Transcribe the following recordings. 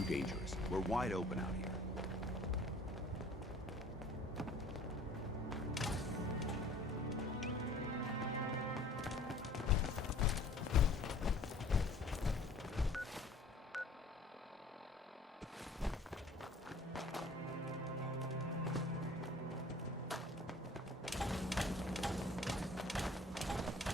too dangerous. We're wide open out here.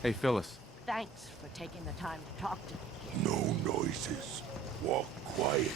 Hey, Phyllis. Thanks for taking the time to talk to me. No noises. Walk quietly.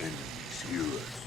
Enemies hear us.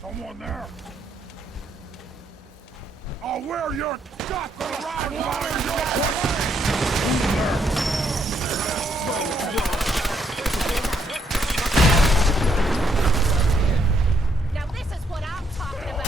Someone there! I'll wear your guts around your Now this is what I'm talking about.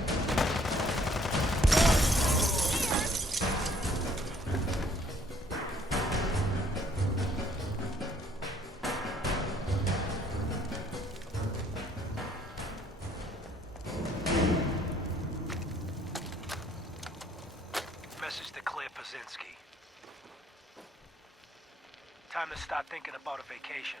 Time to start thinking about a vacation.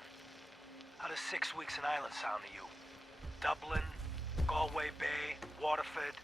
How does 6 weeks in Ireland sound to you? Dublin, Galway Bay, Waterford,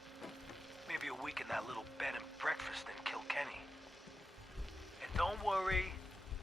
maybe a week in that little bed and breakfast in Kilkenny. And don't worry,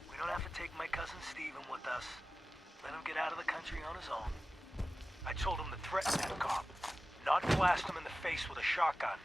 we don't have to take my cousin Stephen with us. Let him get out of the country on his own. I told him to threaten that cop, not blast him in the face with a shotgun.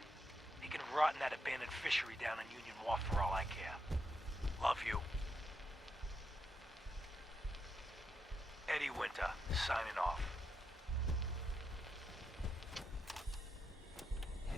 He can rot in that abandoned fishery down in Union Wharf for all I care. Love you. Eddie Winter, signing off.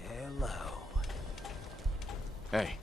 Hello. Hey,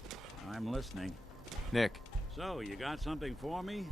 I'm listening. Nick. So, you got something for me?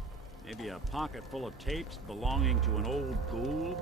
Maybe a pocket full of tapes belonging to an old ghoul?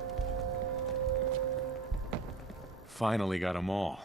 Finally got them all.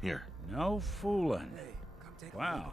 Here. No fooling. Wow.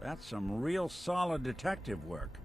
That's some real solid detective work.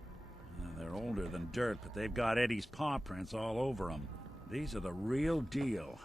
They're older than dirt, but they've got Eddie's paw prints all over them. These are the real deal.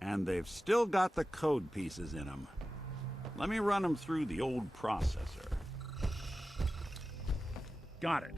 And they've still got the code pieces in them. Let me run them through the old processor. Got it.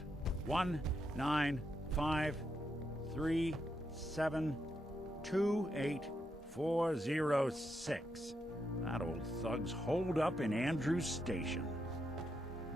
19553728406. That old thug's holed up in Andrews Station.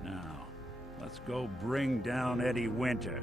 Now, let's go bring down Eddie Winter.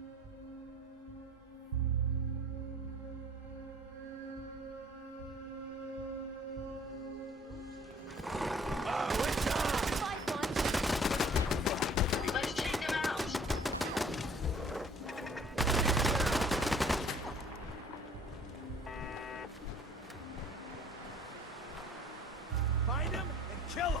Find him and kill him!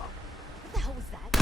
What the hell was that?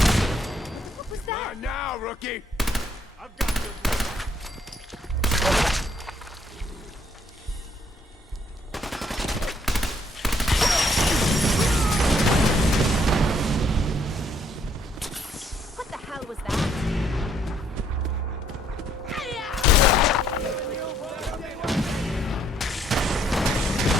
What was that? Not now, rookie! I've got this one. What the hell was that?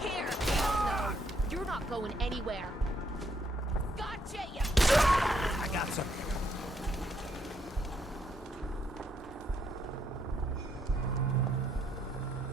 Here! No, you're not going anywhere. Gotcha, you! I got some.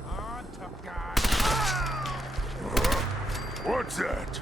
On, tough guy. What's that?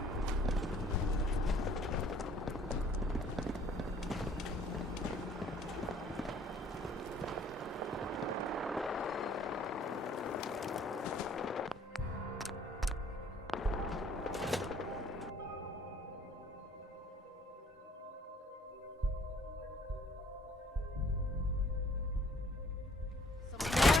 Someone there?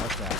What's that?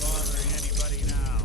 Bothering anybody now?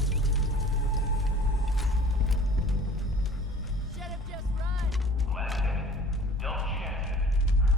Should have just run. Don't chance it.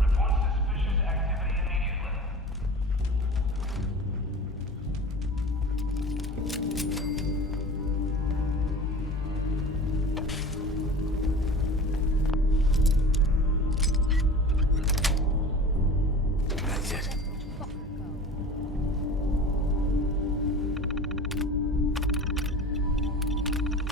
Report suspicious activity immediately. That's it.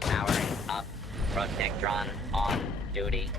Powering up. Protectron on duty.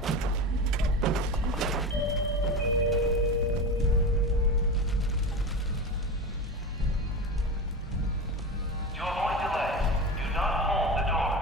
To avoid delay, do not hold the door.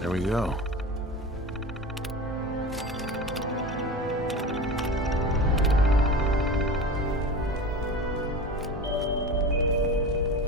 There we go.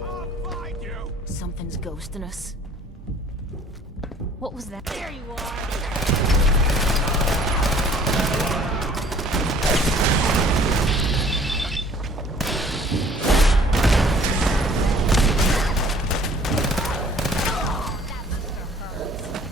I'll find you! Something's ghosting us. What was that? There you are! Passing through cars is prohibited.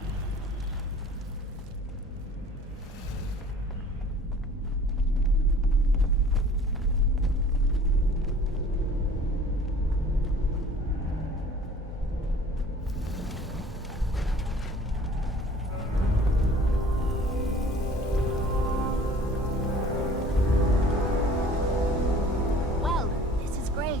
Well, this is great.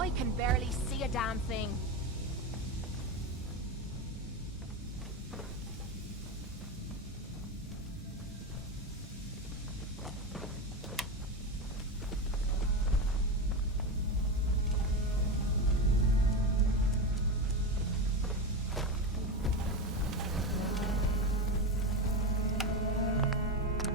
I can barely see a damn thing.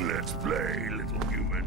Let's play, little human.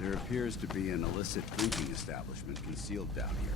There appears to be an illicit drinking establishment concealed down here.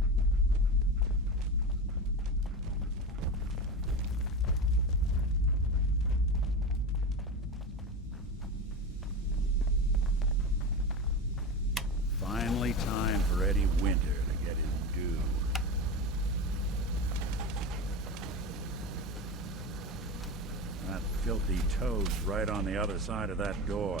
filthy toads right on the other side of that door.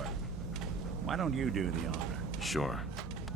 Why don't you do the honor? Sure.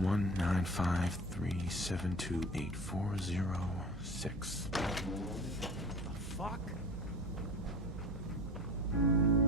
19537284006. Fuck?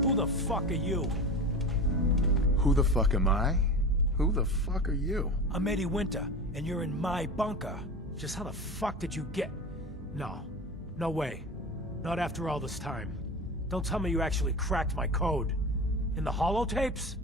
Who the fuck are you? Who the fuck am I? Who the fuck are you? I'm Eddie Winter, and you're in my bunker. Just how the fuck did you get... No. No way. Not after all this time. Don't tell me you actually cracked my code. In the holotapes?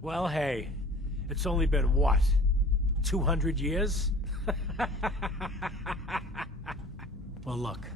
Well, hey. It's only been, what? 200 years? Well, look.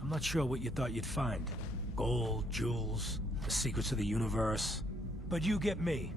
I'm not sure what you thought you'd find. Gold, jewels, the secrets of the universe. But you get me.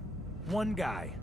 One guy.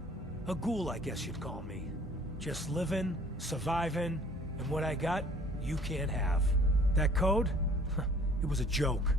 A ghoul, I guess you'd call me. Just living, surviving, and what I got, you can't have. That code? It was a joke.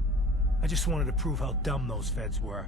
I just wanted to prove how dumb those feds were.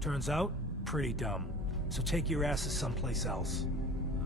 Turns out, pretty dumb. So take your asses someplace else.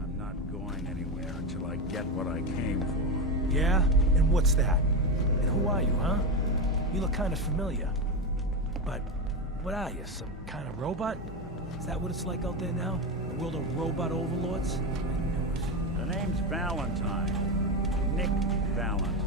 I'm not going anywhere until I get what I came for. Yeah? And what's that? And who are you, huh? You look kind of familiar. But what are you, some kind of robot? Is that what it's like out there now? A world of robot overlords? The name's Valentine. Nick Valentine.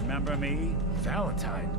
Remember me? Valentine?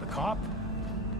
The cop?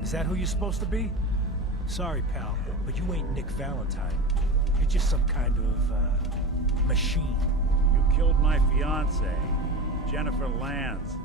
Is that who you're supposed to be? Sorry, pal, but you ain't Nick Valentine. You're just some kind of, machine. You killed my fiancée, Jennifer Lance.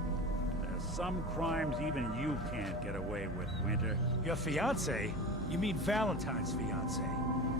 There's some crimes even you can't get away with, Winter. Your fiancé? You mean Valentine's fiancé?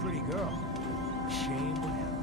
Pretty girl. Shame with him.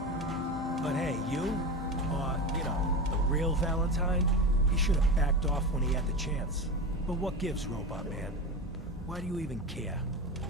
But hey, you, or, you know, the real Valentine, he should have backed off when he had the chance. But what gives, Robot Man? Why do you even care?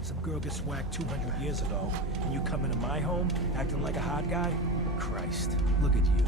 Some girl gets whacked 200 years ago, and you come into my home acting like a hot guy? Christ, look at you.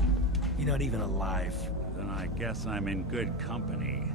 You're not even alive. Then I guess I'm in good company.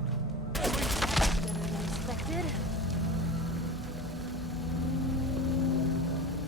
Expected.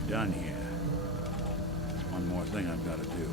Done here. There's one more thing I've got to do.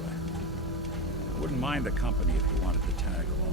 I wouldn't mind the company if you wanted to tag along.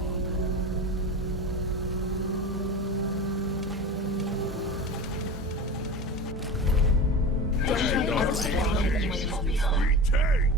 Retake!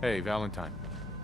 Hey, Valentine.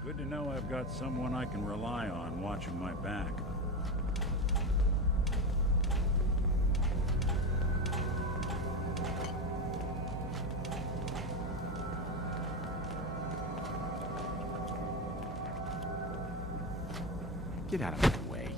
Good to know I've got someone I can rely on watching my back. Get out of my way.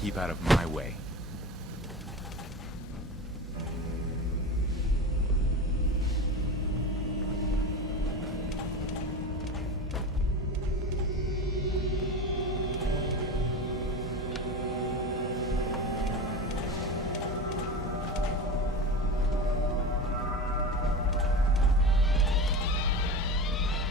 Keep out of my way.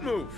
Move!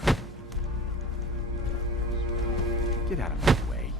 Get out of my way.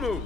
Move!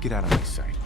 Get out of my sight.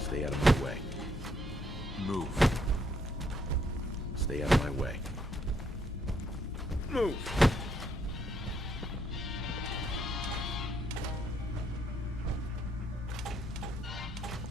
Stay out of my way. Move. Stay out of my way. Move!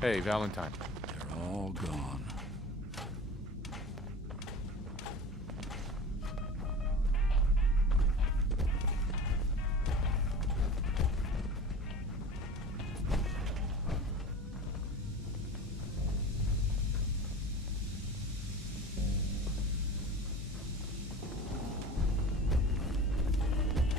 Hey, Valentine. They're all gone.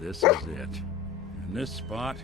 This is it. In this spot,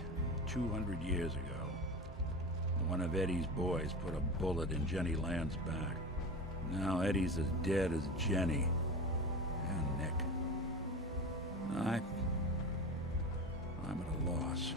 200 years ago, one of Eddie's boys put a bullet in Jenny Land's back. Now Eddie's as dead as Jenny. And Nick. I'm at a loss.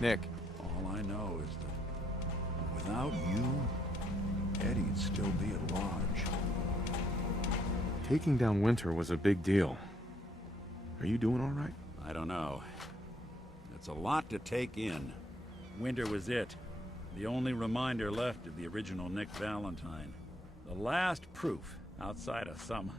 Nick. All I know is that without you, Eddie'd still be at large. Taking down Winter was a big deal. Are you doing all right? I don't know. It's a lot to take in. Winter was it. The only reminder left of the original Nick Valentine. The last proof, outside of some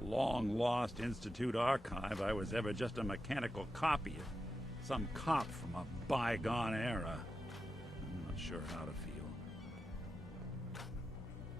long-lost Institute archive, I was ever just a mechanical copy of some cop from a bygone era. I'm not sure how to feel.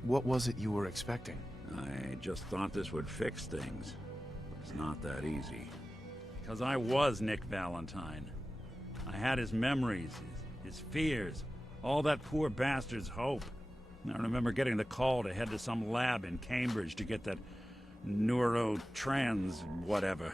What was it you were expecting? I just thought this would fix things. But it's not that easy. Because I was Nick Valentine. I had his memories, his fears, all that poor bastard's hope. I remember getting the call to head to some lab in Cambridge to get that neurotrans whatever.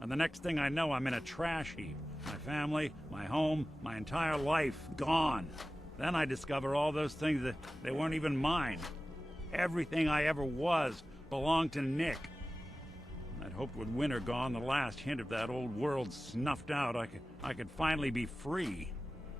And the next thing I know, I'm in a trash heap. My family, my home, my entire life, gone. Then I discover all those things that they weren't even mine. Everything I ever was belonged to Nick. I'd hoped with Winter gone, the last hint of that old world snuffed out, I could finally be free.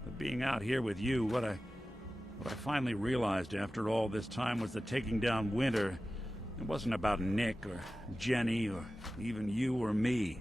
But being out here with you, what I finally realized after all this time was that taking down Winter, it wasn't about Nick or Jenny or even you or me.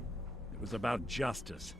It was about justice,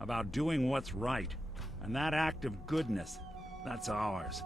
about doing what's right. And that act of goodness, that's ours.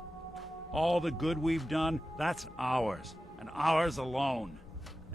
All the good we've done, that's ours, and ours alone.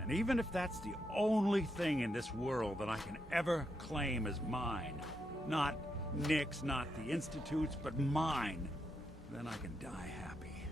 And even if that's the only thing in this world that I can ever claim as mine, not Nick's, not the Institute's, but mine, then I can die happy.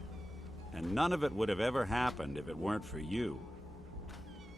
And none of it would have ever happened if it weren't for you.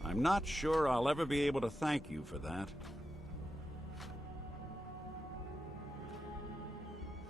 I'm not sure I'll ever be able to thank you for that.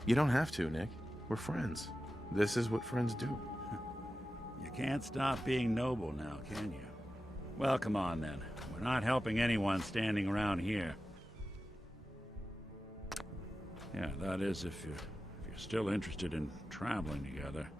You don't have to, Nick. We're friends. This is what friends do. You can't stop being noble now, can you? Well, come on then. We're not helping anyone standing around here. Yeah, that is if you're still interested in traveling together.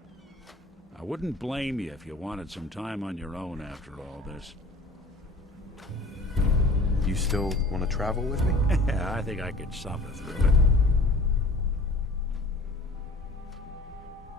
I wouldn't blame you if you wanted some time on your own after all this. You still want to travel with me? Yeah, I think I could suffer through it.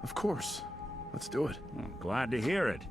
Of course. Let's do it. Well, glad to hear it.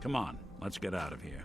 Come on, let's get out of here.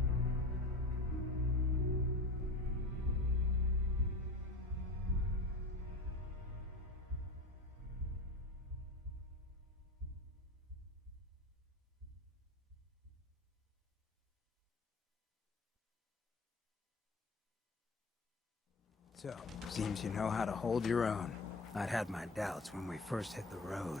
So, seems you know how to hold your own. I'd had my doubts when we first hit the road.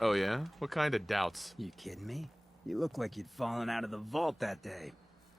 Oh yeah? What kind of doubts? You kidding me? You look like you'd fallen out of the vault that day.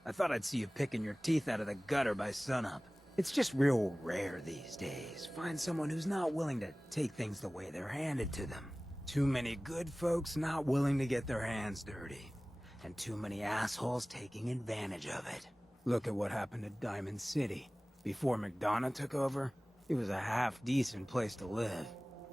I thought I'd see you picking your teeth out of the gutter by sunup. It's just real rare these days. Find someone who's not willing to take things the way they're handed to them. Too many good folks not willing to get their hands dirty. And too many assholes taking advantage of it. Look at what happened to Diamond City. Before McDonough took over, it was a half-decent place to live.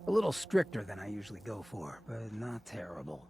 A little stricter than I usually go for, but not terrible.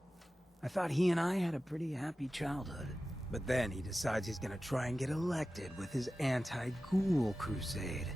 I thought he and I had a pretty happy childhood. But then he decides he's gonna try and get elected with his anti-ghoul crusade.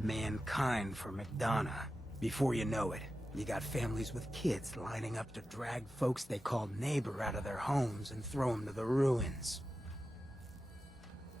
Mankind for McDonough. Before you know it, you got families with kids lining up to drag folks they call neighbor out of their homes and throw them to the ruins.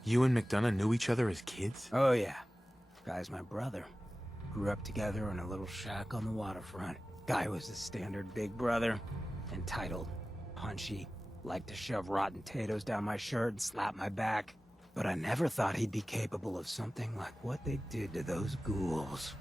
You and McDonough knew each other as kids? Oh yeah. Guy's my brother. Grew up together in a little shack on the waterfront. Guy was the standard big brother. Entitled, punchy, liked to shove rotten potatoes down my shirt and slap my back. But I never thought he'd be capable of something like what they did to those ghouls.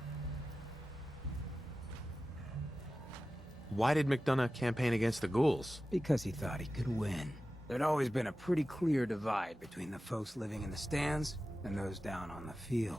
Why did McDonough campaign against the ghouls? Because he thought he could win. There'd always been a pretty clear divide between the folks living in the stands and those down on the field.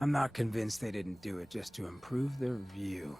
I'm not convinced they didn't do it just to improve their view.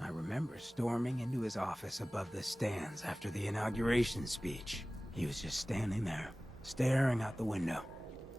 I remember storming into his office above the stands after the inauguration speech. He was just standing there, staring out the window,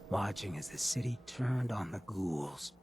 watching as the city turned on the ghouls.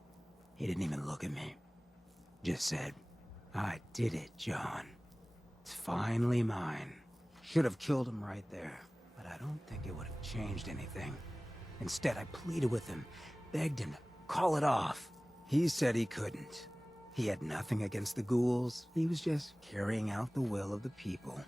He didn't even look at me. Just said, "I did it, John. It's finally mine." Should have killed him right there, but I don't think it would have changed anything. Instead, I pleaded with him, begged him to call it off. He said he couldn't. He had nothing against the ghouls. He was just carrying out the will of the people.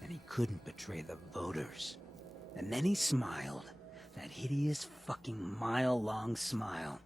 And he couldn't betray the voters. And then he smiled. That hideous fucking mile-long smile.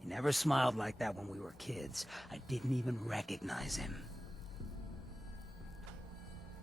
He never smiled like that when we were kids. I didn't even recognize him.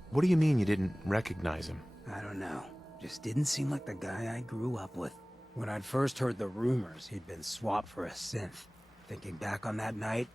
What do you mean you didn't recognize him? I don't know. Just didn't seem like the guy I grew up with. When I'd first heard the rumors he'd been swapped for a synth, thinking back on that night,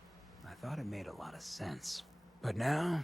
I thought it made a lot of sense. But now,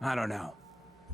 I don't know.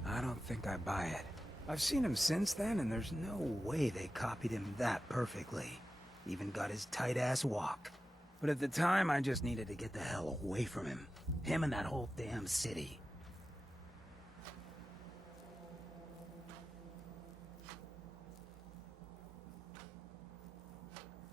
I don't think I buy it. I've seen him since then, and there's no way they copied him that perfectly. Even got his tight-ass walk. But at the time, I just needed to get the hell away from him. Him and that whole damn city.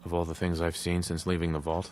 Of all the things I've seen since leaving the vault,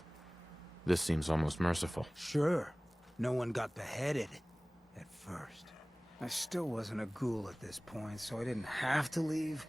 this seems almost merciful. Sure. No one got beheaded. At first. I still wasn't a ghoul at this point, so I didn't have to leave.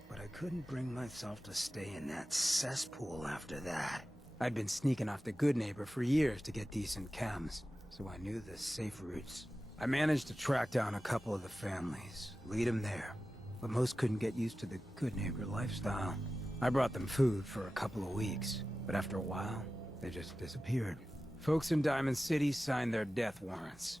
But I couldn't bring myself to stay in that cesspool after that. I'd been sneaking off the Good Neighbor for years to get decent chems, so I knew the safe routes. I managed to track down a couple of the families, lead them there. But most couldn't get used to the Good Neighbor lifestyle. I brought them food for a couple of weeks, but after a while, they just disappeared. Folks in Diamond City signed their death warrants,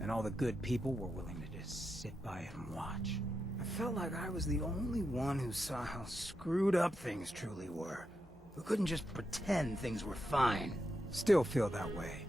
and all the good people were willing to just sit by and watch. I felt like I was the only one who saw how screwed up things truly were, who couldn't just pretend things were fine. Still feel that way.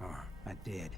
Or I did.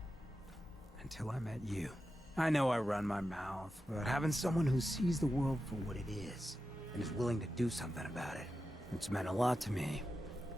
Until I met you. I know I run my mouth, but having someone who sees the world for what it is, and is willing to do something about it. It's meant a lot to me.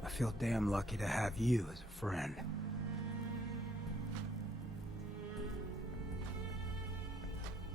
I feel damn lucky to have you as a friend.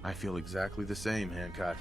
I feel exactly the same, Hancock.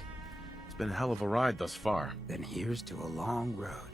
It's been a hell of a ride thus far. Then here's to a long road,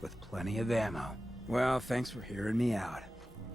with plenty of ammo. Well, thanks for hearing me out.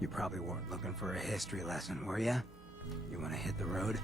You probably weren't looking for a history lesson, were ya? You wanna hit the road?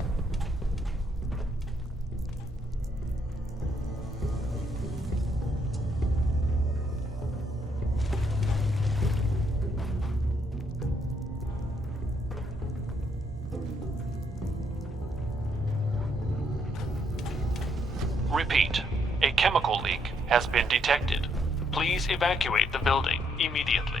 Repeat. A chemical leak has been detected. Please evacuate the building immediately.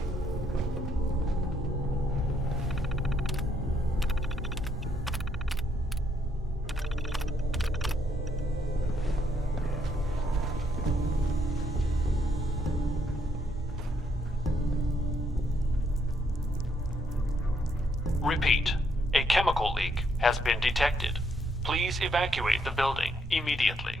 Repeat. A chemical leak has been detected. Please evacuate the building immediately.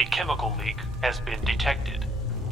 A chemical leak has been detected.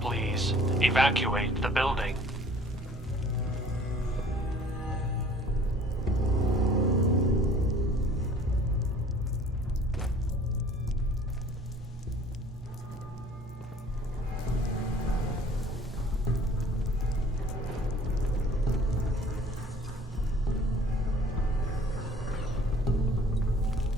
Please evacuate the building.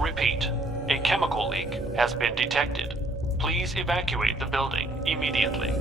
Repeat. A chemical leak has been detected. Please evacuate the building immediately.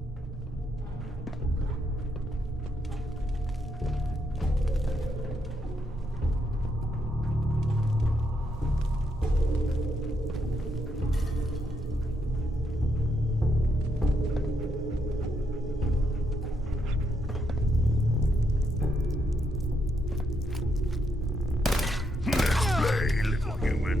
Play, little human.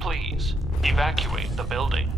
Please evacuate the building.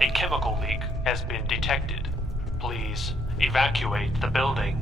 A chemical leak has been detected. Please evacuate the building.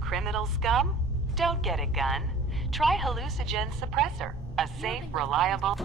Criminal scum. gun? Try hallucinogen suppressor, a safe, reliable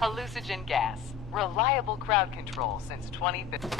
hallucinogen gas. Reliable crowd control since 2015.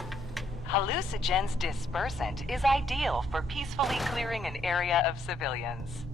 Hallucinogen's dispersant is ideal for peacefully clearing an area of civilians.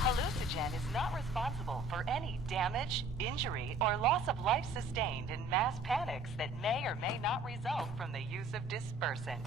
Hallucinogen is not responsible for any damage, injury, or loss of life sustained in mass panics that may or may not result from the use of dispersant.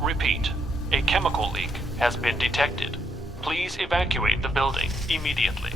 Repeat, a chemical leak has been detected. Please evacuate the building immediately.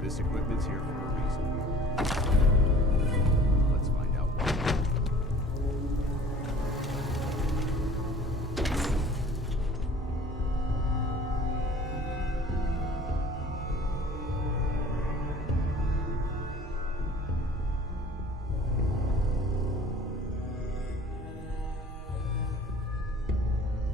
This equipment's here for a reason. Let's find out why.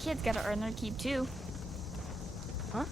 Kids gotta earn their keep too. Huh?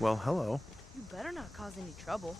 Well, hello. You better not cause any trouble.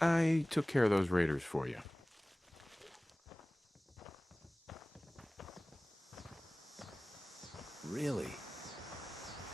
I took care of those raiders for you. Really?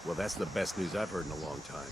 Well, that's the best news I've heard in a long time.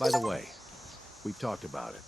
By the way, we've talked about it.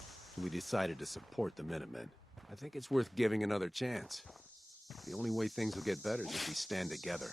We decided to support the Minutemen. I think it's worth giving another chance. The only way things will get better is if we stand together.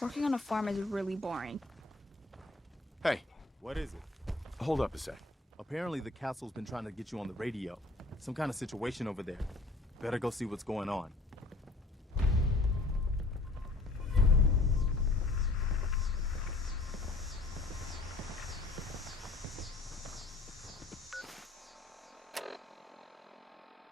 Working on a farm is really boring. Hey, What is it? hold up a sec. Apparently the castle's been trying to get you on the radio. Some kind of situation over there. Better go see what's going on.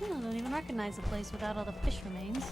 I don't even recognize the place without all the fish remains.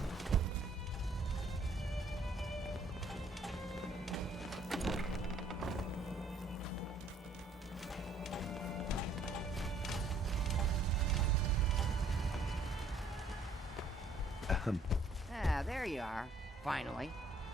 Ah, there you are. Finally.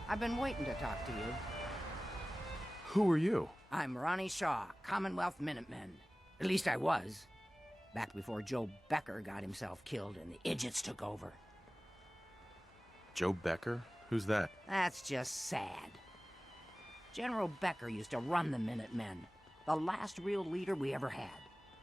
I've been waiting to talk to you. Who are you? I'm Ronnie Shaw, Commonwealth Minutemen. At least I was. Back before Joe Becker got himself killed and the idiots took over. Joe Becker? Who's that? That's just sad. General Becker used to run the Minutemen. The last real leader we ever had.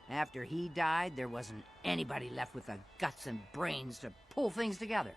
After he died, there wasn't anybody left with the guts and brains to pull things together.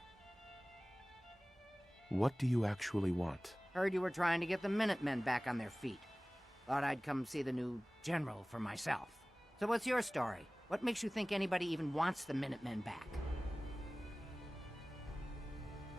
What do you actually want? Heard you were trying to get the Minutemen back on their feet. Thought I'd come see the new general for myself. So what's your story? What makes you think anybody even wants the Minutemen back?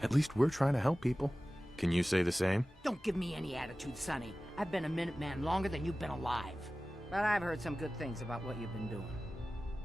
At least we're trying to help people. Can you say the same? Don't give me any attitude, Sonny. I've been a Minuteman longer than you've been alive. But I've heard some good things about what you've been doing.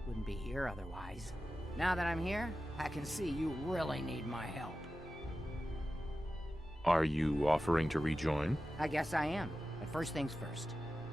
Wouldn't be here otherwise. Now that I'm here, I can see you really need my help. Are you offering to rejoin? I guess I am. But first things first.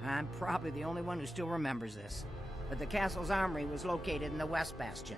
I'm probably the only one who still remembers this. But the castle's armory was located in the West Bastion.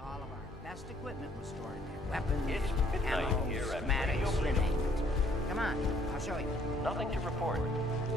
All of our best equipment was stored in there. Weapons, ammo, schematics, you name it. Come on, I'll show you. Nothing to report.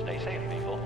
Stay safe, people.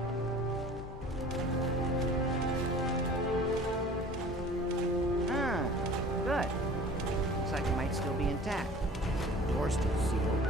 Ah, good. Looks like it might still be intact. The door's still sealed.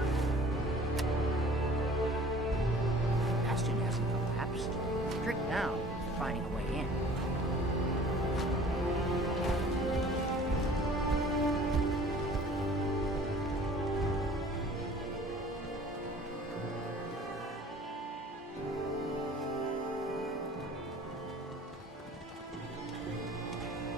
Bastion hasn't collapsed. The trick now is finding a way in.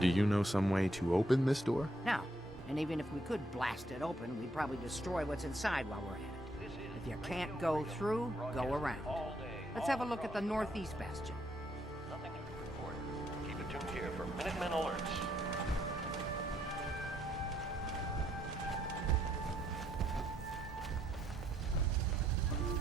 Do you know some way to open this door? No, and even if we could blast it open, we'd probably destroy what's inside while we're at it. If you can't go through, go around. Let's have a look at the northeast bastion. Nothing to report. Keep it tuned here for Minutemen alerts.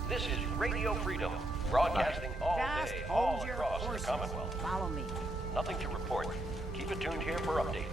This is Radio Freedom, broadcasting all Just day, hold all your across horses. the Commonwealth. Follow me. Nothing to report. Keep it tuned here for updates.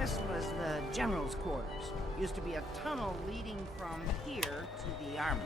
This was the general's quarters. Used to be a tunnel leading from here to the armory.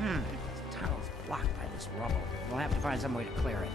This tunnel's blocked by this rubble. We'll have to find some way to clear it.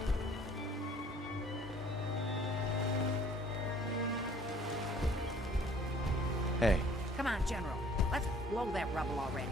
Hey, Come on, General. Let's blow that rubble already.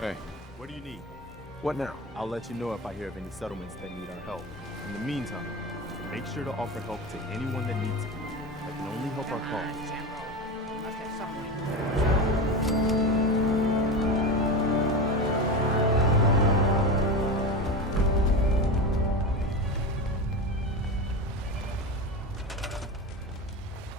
Hey, What do you need? what now? I'll let you know if I hear of any settlements that need our help. In the meantime, make sure to offer help to anyone that needs it. That can only help our Come cause. on, General. We must have some way to clear this.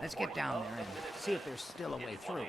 Let's get down there and see if there's still a way through.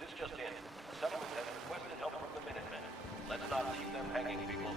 This just in. The settlement has requested help from the Minutemen. Let's not leave them hanging, people.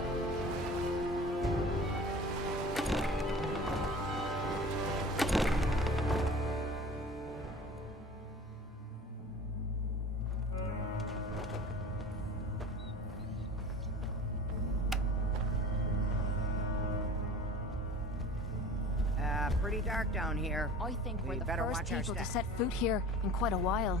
Pretty dark down here. I think we're We the better first watch our people to step. set foot here in quite a while.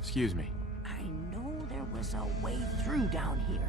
Excuse me. I know there was a way through down here.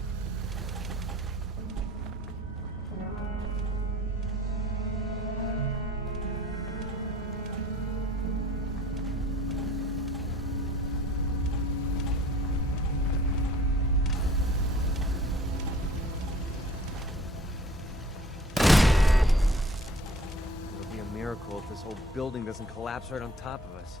It'll be a miracle if this whole building doesn't collapse right on top of us.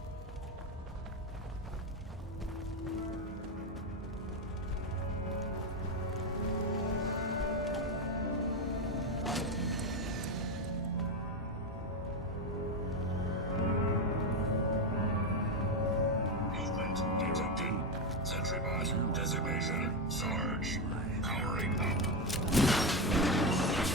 Movement detected. Sentry bot designation Sarge. Powering up.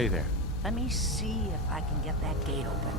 Hey there. Let me see if I can get that gate open.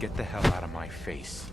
Get the hell out of my face.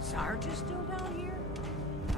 Sarge is still down here?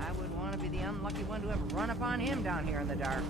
I would want to be the unlucky one to have run upon him down here in the dark.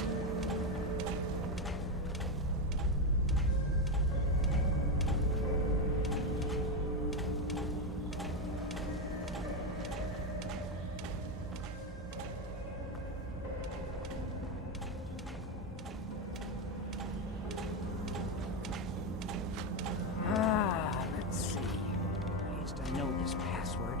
Let's see. I used to know this password.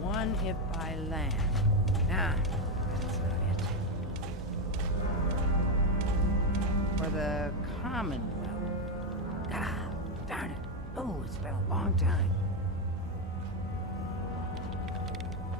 One if I land. Nah, that's not it. For the Commonwealth. Ah, darn it. Oh, it's been a long time.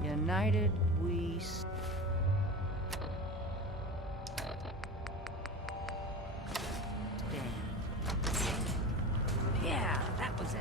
United we stand. Yeah, that was it.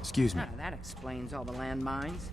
Excuse me. Ah, that explains all the landmines.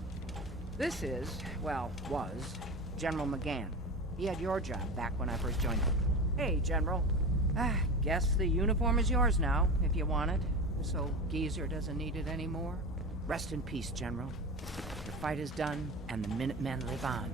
This is, well, was, General McGann. He had your job back when I first joined him. Hey, General. Guess the uniform is yours now, if you want it. So Geezer doesn't need it anymore. Rest in peace, General. The fight is done, and the Minutemen live on.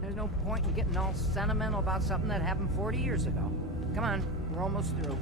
There's no point in getting all sentimental about something that happened 40 years ago. Come on, we're almost through.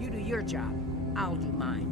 You do your job. I'll do mine.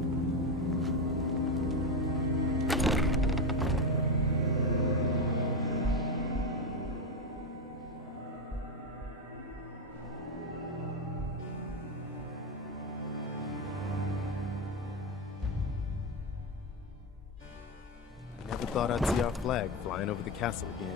Never thought I'd see our flag flying over the castle again.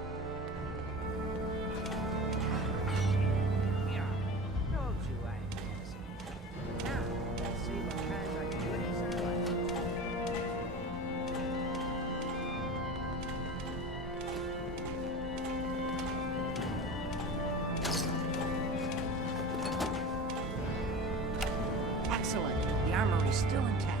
Excellent. The armory's still intact.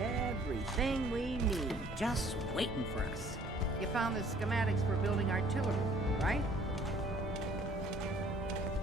Everything we need, just waiting for us. You found the schematics for building artillery, right?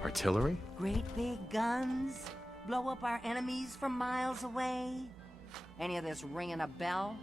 Artillery? Great big guns. Blow up our enemies from miles away. Any of this ringing a bell?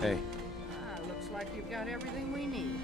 Hey. Looks like you've got everything we need.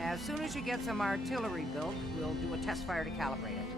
As soon as you get some artillery built, we'll do a test fire to calibrate it.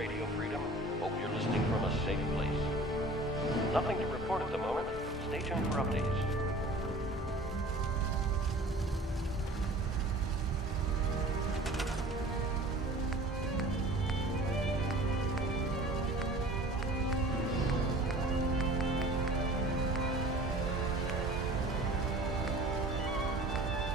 Radio Freedom. Hope you're listening from a safe place. Nothing to report at the moment. Stay tuned for updates.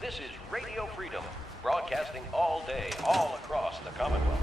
This is Radio Freedom, broadcasting all day, all across the Commonwealth.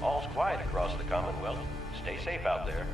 All's quiet across the Commonwealth. Stay safe out there.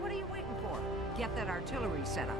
What are you waiting for? Get that artillery set up.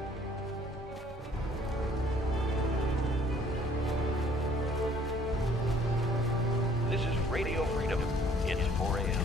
This is Radio Freedom. It's 4 a.m.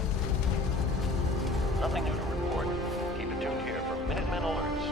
Nothing new to report. Keep it tuned here for Minutemen alerts.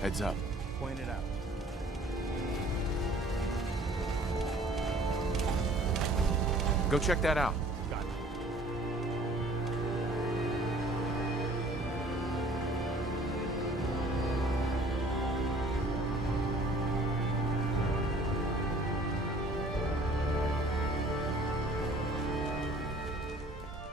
Heads up. Point it out. Go check that out. Got it.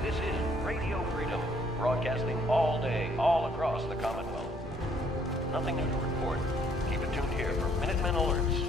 This is Radio Freedom, broadcasting all day, all across the Commonwealth. Nothing new to report. Keep it tuned here for Minutemen alerts.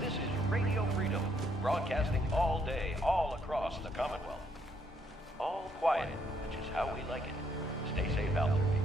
This is Radio Freedom, broadcasting all day, all across the Commonwealth. All quiet, which is how we like it. Stay safe out there, people.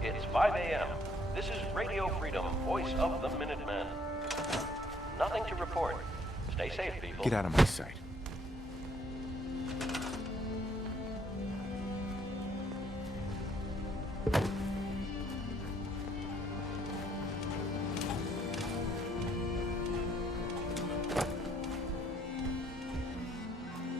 It's 5 a.m. This is Radio Freedom, voice of the Minutemen. Nothing to report. Stay safe, people. Get out of my sight.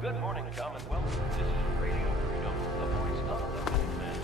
Good morning, Commonwealth. This is Radio Freedom, the voice of the Minutemen.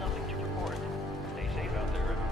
Nothing to report. Stay safe out there, everyone.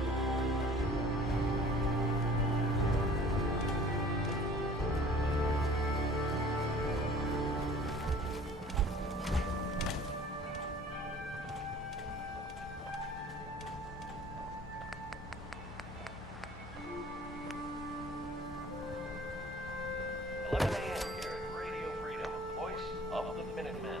the Minutemen.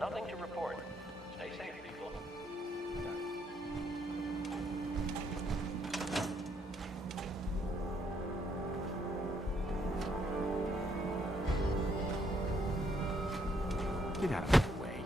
Nothing to report. Stay safe, people. Get out of my way.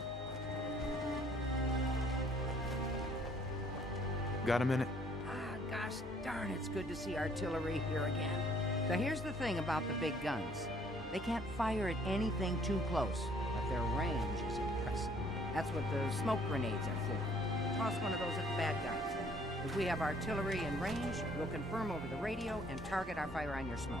Got a minute? Ah, gosh darn, it's good to see artillery here again. So here's the thing about the big guns. They can't fire at anything too close, but their range is impressive. That's what the smoke grenades are for. Toss one of those at the bad guys. If we have artillery in range, we'll confirm over the radio and target our fire on your smoke.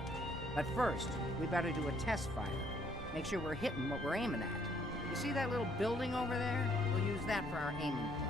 But first, we better do a test fire. Make sure we're hitting what we're aiming at. You see that little building over there? We'll use that for our aiming point.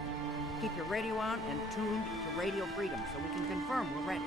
Keep your radio on and tuned to Radio Freedom so we can confirm we're ready.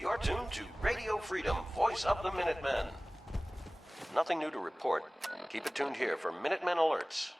You're tuned to Radio Freedom, voice of the Minutemen. Nothing new to report. Keep it tuned here for Minutemen alerts.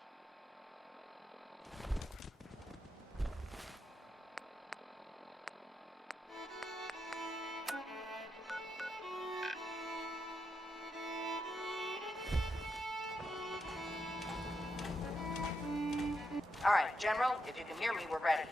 All right, General, if you can hear me, we're ready.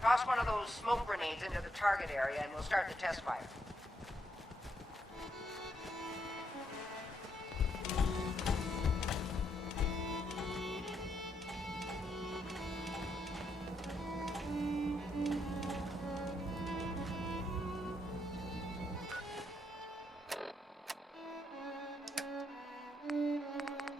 Toss one of those smoke grenades into the target area and we'll start the test fire.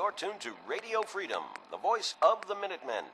You're tuned to Radio Freedom, the voice of the Minutemen.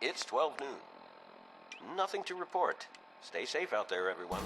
It's 12 noon. Nothing to report. Stay safe out there, everyone.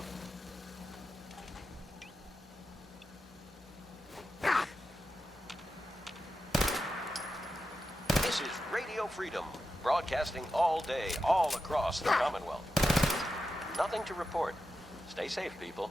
This is Radio Freedom, broadcasting all day, all across the Commonwealth. Nothing to report. Stay safe, people.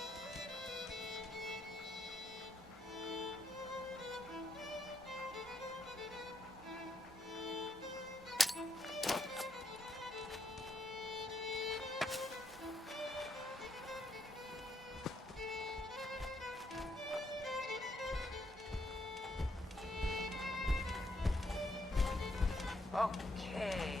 Okay,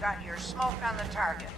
got your smoke on the target.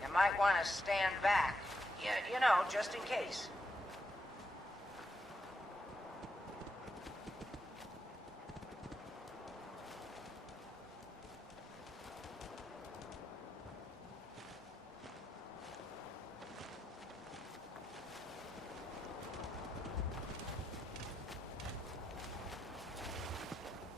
You might want to stand back. You know, just in case.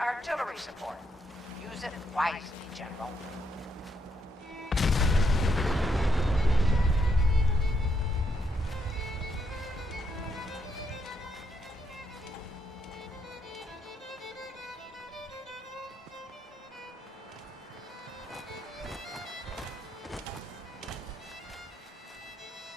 Artillery support. Use it wisely, General.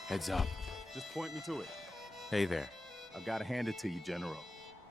Heads up. Just point me to it. Hey there. I've got to hand it to you, General.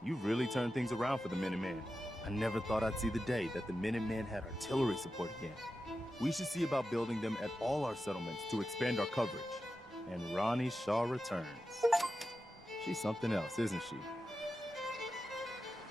You've really turned things around for the Minutemen. I never thought I'd see the day that the Minutemen had artillery support again. We should see about building them at all our settlements to expand our coverage. And Ronnie Shaw returns. She's something else, isn't she?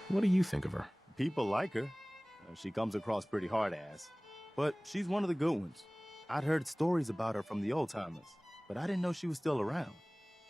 What do you think of her? People like her. She comes across pretty hard-ass. But she's one of the good ones. I'd heard stories about her from the old-timers, but I didn't know she was still around.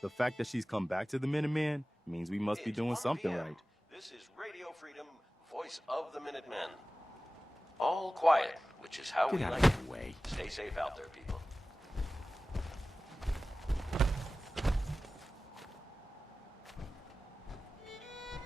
The fact that she's come back to the Minutemen means we must be doing something right. This is Radio Freedom, voice of the Minutemen. All quiet, which is how we like it. Way. Stay safe out there, people.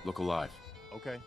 Look alive. Okay.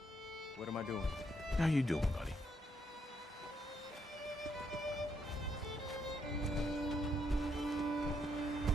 What am I doing? How you doing, buddy?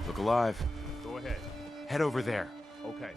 Look alive. Go ahead. Head over there. Okay.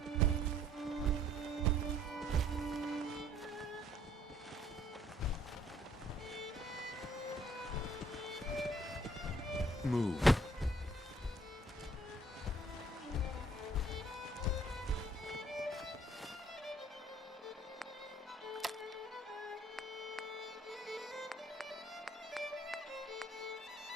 Move.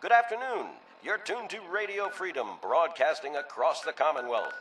Good afternoon. You're tuned to Radio Freedom, broadcasting across the Commonwealth.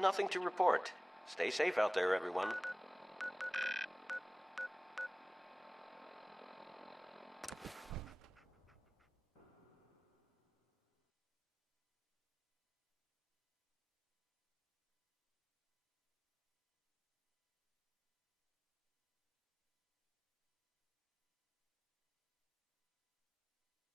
Nothing to report. Stay safe out there, everyone.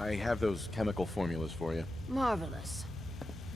I have those chemical formulas for you. Marvelous.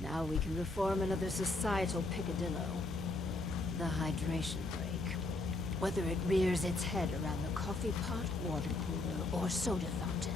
Now we can reform another societal picadillo. The hydration break. Whether it rears its head around the coffee pot, water cooler, or soda fountain,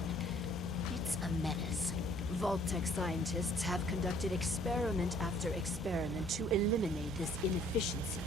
it's a menace. Vault-Tec scientists have conducted experiment after experiment to eliminate this inefficiency.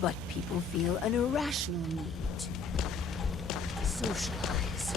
But people feel an irrational need to socialize.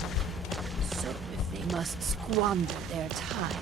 So if they must squander their time,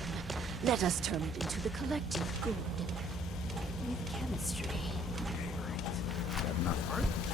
let us turn it into the collective good. With chemistry.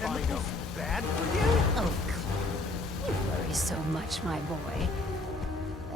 Chemicals bad for you? Oh, Clem. You worry so much, my boy.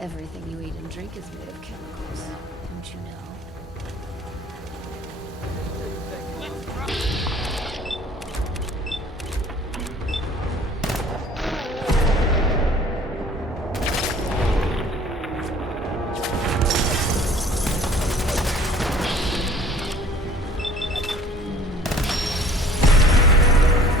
Everything you eat and drink is made of chemicals, don't you know?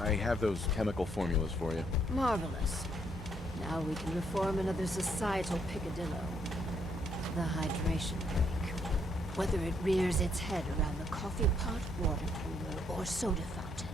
I have those chemical formulas for you. Marvelous. Now we can reform another societal picadillo. The hydration break. Whether it rears its head around the coffee pot, water cooler, or soda fountain,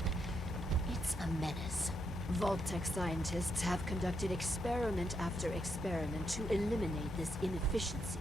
it's a menace. Vault-Tec scientists have conducted experiment after experiment to eliminate this inefficiency.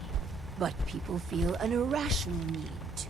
But people feel an irrational need to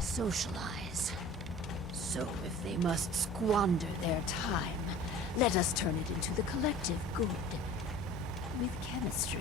socialize. So if they must squander their time, let us turn it into the collective good. With chemistry.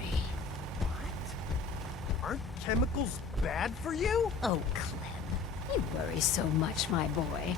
Aren't chemicals bad for you? Oh, Clem. You worry so much, my boy.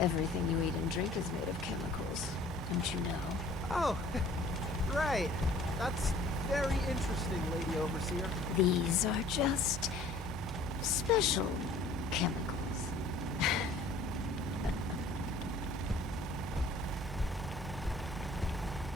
Everything you eat and drink is made of chemicals, don't you know? Oh, right. That's very interesting, Lady Overseer. These are just special chemicals.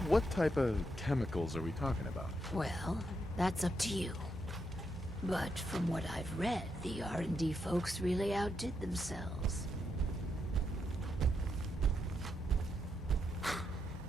What type of chemicals are we talking about? Well, that's up to you. But from what I've read, the R&D folks really outdid themselves.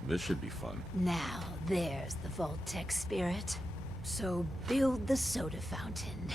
This should be fun. Now, there's the Vault-Tec spirit. So build the soda fountain,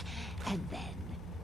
and then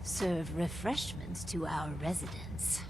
serve refreshments to our residents.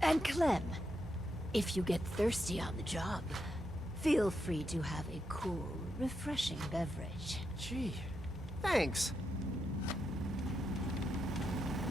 And Clem, if you get thirsty on the job, feel free to have a cool refreshing beverage. Gee, thanks.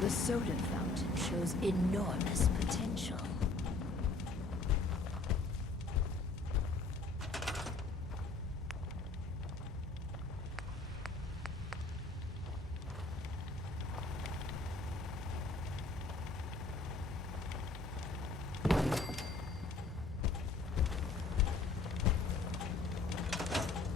The soda fountain shows enormous potential.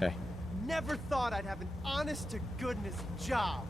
Hey. Never thought I'd have an honest-to-goodness job.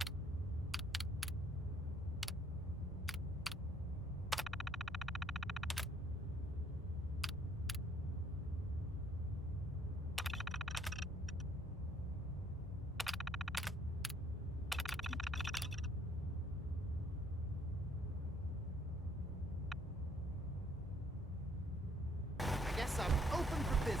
Guess I'm open for business.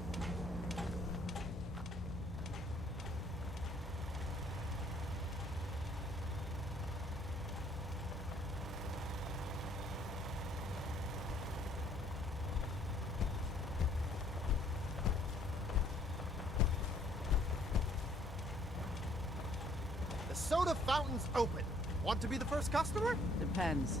The soda fountain's open. Want to be the first customer? Depends.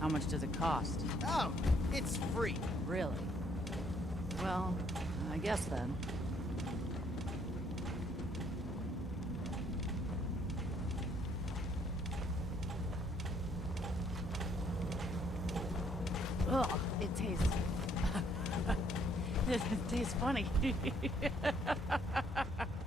How much does it cost? Oh, it's free. Really? Well, I guess then. Ugh, it tastes... it tastes funny.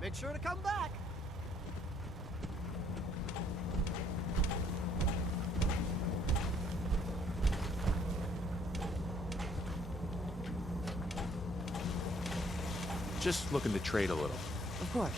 Make sure to come back. Just looking to trade a little. Of course.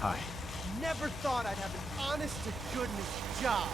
Hi. Never thought I'd have an honest-to-goodness job.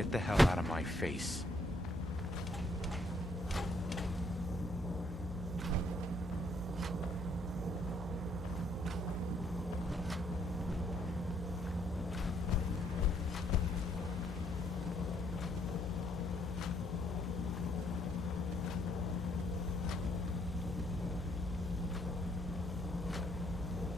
Get the hell out of my face.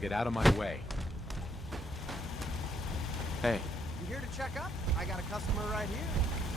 Get out of my way. Hey. You here to check up? I got a customer right here.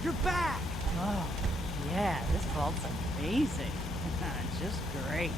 You're back! Oh, yeah, this vault's amazing. Just great.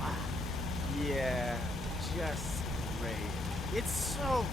Wow. Yeah, just great. It's so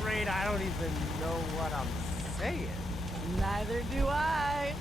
great I don't even know what I'm saying. Neither do I.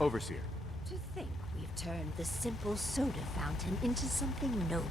Overseer. To think we've turned the simple soda fountain into something noble.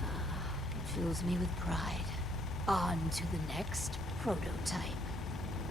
It fills me with pride. On to the next prototype.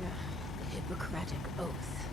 The Hippocratic Oath.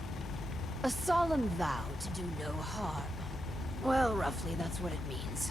A solemn vow to do no harm. Well, roughly that's what it means.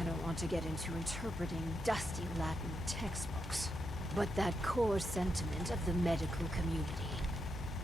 I don't want to get into interpreting dusty Latin textbooks, but that core sentiment of the medical community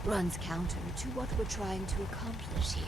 runs counter to what we're trying to accomplish here.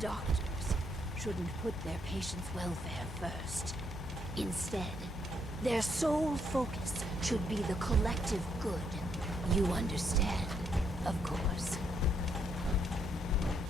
Doctors shouldn't put their patients' welfare first. Instead, their sole focus should be the collective good. You understand, of course.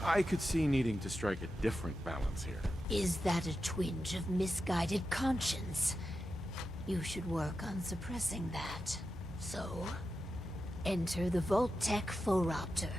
I could see needing to strike a different balance here. Is that a twinge of misguided conscience? You should work on suppressing that. So, enter the Vault-Tec Phoropter.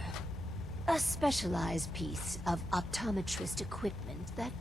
A specialized piece of optometrist equipment that,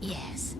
yes,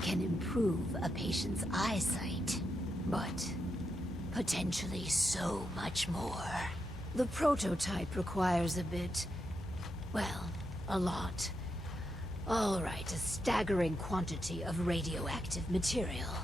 can improve a patient's eyesight. But potentially so much more. The prototype requires a bit, well, a lot. All right, a staggering quantity of radioactive material.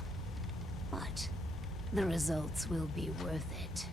But the results will be worth it.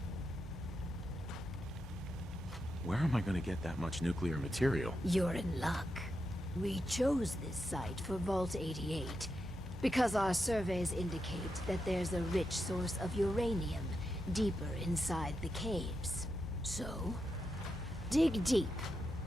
Where am I going to get that much nuclear material? You're in luck. We chose this site for Vault 88 because our surveys indicate that there's a rich source of uranium deeper inside the caves. So, dig deep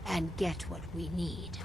and get what we need.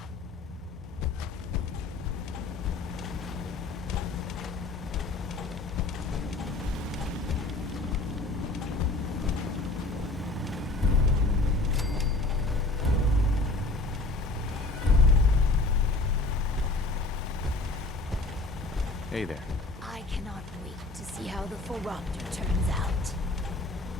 Hey there. I cannot wait to see how the Phoropter turns out.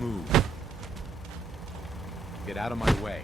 move. Get out of my way.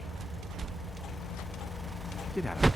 Get out of my way.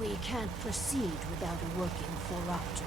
We can't proceed without a working Phoropter.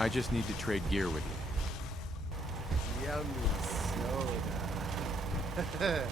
I just need to trade gear with you. Yummy soda.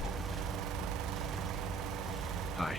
Hi.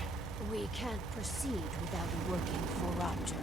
We can't proceed without a working Phoropter.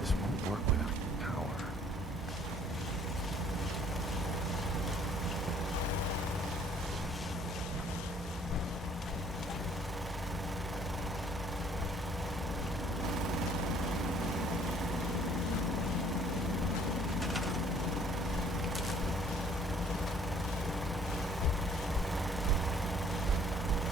This won't work without power.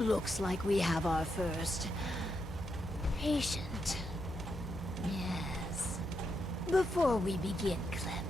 Looks like we have our first patient. Yes. Before we begin, Clem,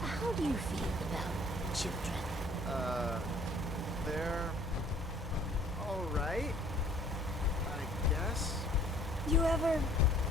how do you feel about children? They're alright, I guess. You ever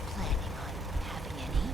planning on having any?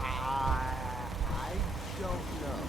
I don't know.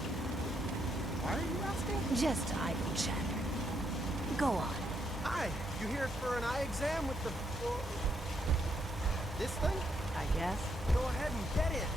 Why are you asking? Just idle chatter. Go on. Hi, you here for an eye exam with the... this thing? I guess. Go ahead and get it.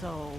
So,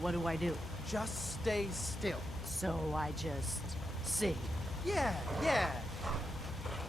what do I do? Just stay still. So I just see. Yeah.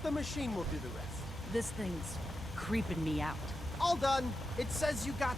The machine will do the rest. This thing's creeping me out. All done. It says you got,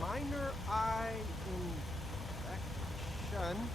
minor eye infection.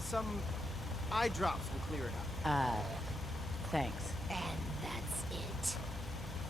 Some eye drops will clear it up. Thanks. And that's it.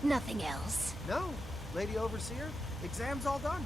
Nothing else. No, Lady Overseer, exam's all done.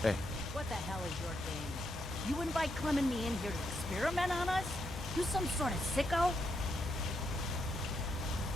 Hey. What the hell is your game? You invite Clem and me in here to experiment on us? You some sort of sicko?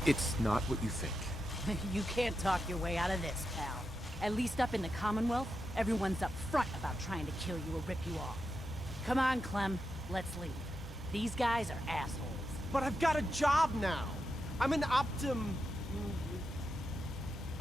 It's not what you think. You can't talk your way out of this, pal. At least up in the Commonwealth, everyone's up front about trying to kill you or rip you off. Come on, Clem, let's leave. These guys are assholes. But I've got a job now. I'm an I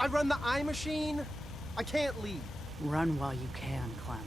run the eye machine. I can't leave. Run while you can, Clem.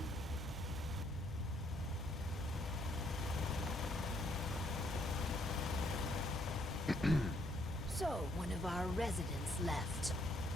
So, one of our residents left.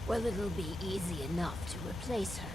Well, it'll be easy enough to replace her.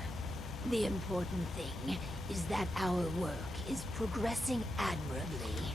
The important thing is that our work is progressing admirably.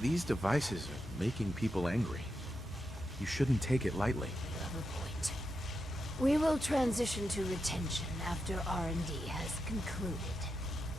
These devices are making people angry. You shouldn't take it lightly. Have a point. We will transition to retention after R&D has concluded.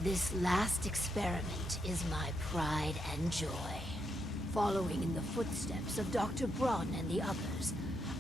This last experiment is my pride and joy. Following in the footsteps of Dr. Braun and the others,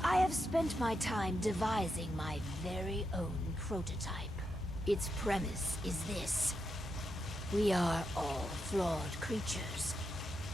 I have spent my time devising my very own prototype. Its premise is this. We are all flawed creatures,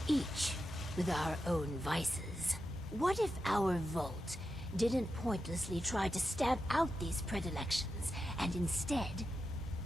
each with our own vices. What if our Vault didn't pointlessly try to stamp out these predilections, and instead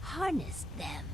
harnessed them?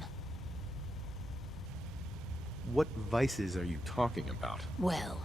What vices are you talking about? Well,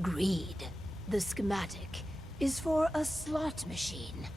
greed. The schematic is for a slot machine.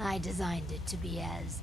I designed it to be as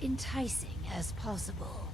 enticing as possible.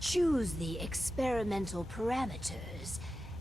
Choose the experimental parameters,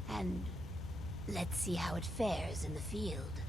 and let's see how it fares in the field.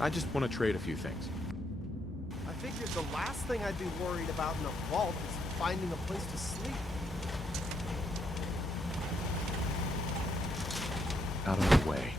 I just want to trade a few things. I figured the last thing I'd be worried about in a vault is finding a place to sleep. Out of the way.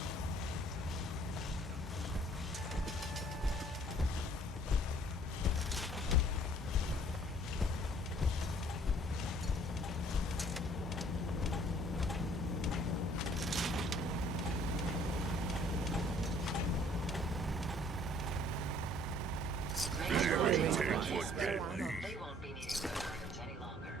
Please. won't be needing those items any longer.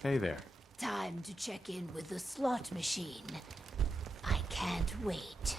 Hey there. Time to check in with the slot machine. I can't wait.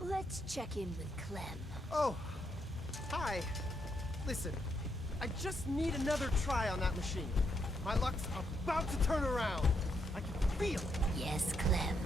Let's check in with Clem. Oh, hi. Listen, I just need another try on that machine. My luck's about to turn around. I can feel it. Yes, Clem.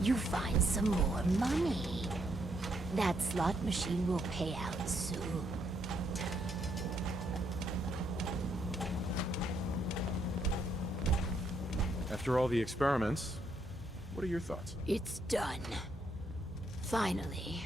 You find some more money. That slot machine will pay out soon. After all the experiments, what are your thoughts? It's done. Finally.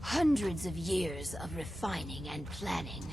Hundreds of years of refining and planning.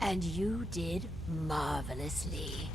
And you did marvelously.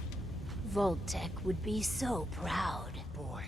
Vault-Tec would be so proud. Boy,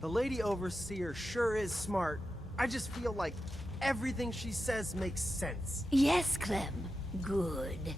the Lady Overseer sure is smart. I just feel like everything she says makes sense. Yes, Clem. Good.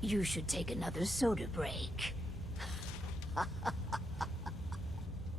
You should take another soda break.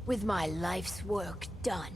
With my life's work done,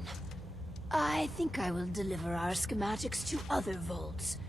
I think I will deliver our schematics to other vaults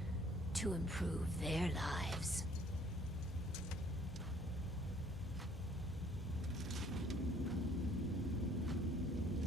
to improve their lives.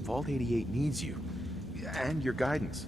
Vault 88 needs you. And your guidance.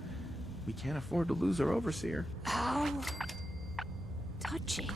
We can't afford to lose our overseer. How touching.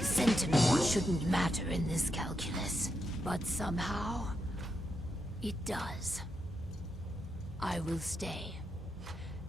Sentiment shouldn't matter in this calculus, but somehow it does. I will stay.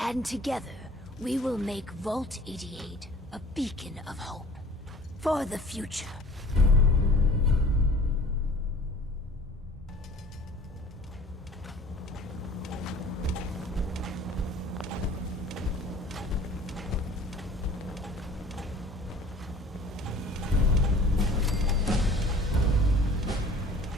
And together, we will make Vault 88 a beacon of hope for the future.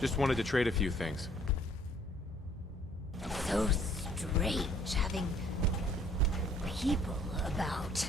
Just wanted to trade a few things. So strange having people about.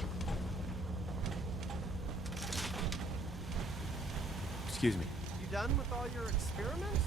Excuse me. You done with all your experiments?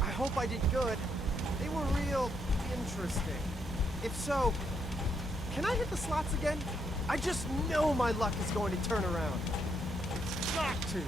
I hope I did good. They were real interesting. If so, can I hit the slots again? I just know my luck is going to turn around. It's got to.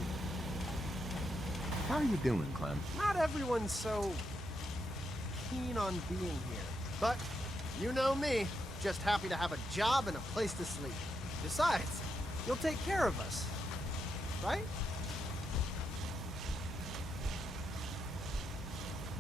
How are you doing, Clem? Not everyone's so keen on being here. But you know me, just happy to have a job and a place to sleep. Besides, you'll take care of us, right?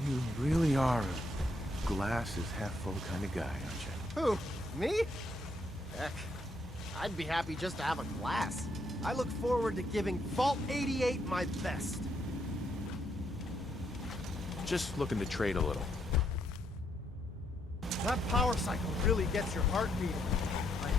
You really are a glass is half full kind of guy, aren't you? Who? Me? Heck, I'd be happy just to have a glass. I look forward to giving Vault 88 my best. Just looking to trade a little. That power cycle really gets your heart beating. Like,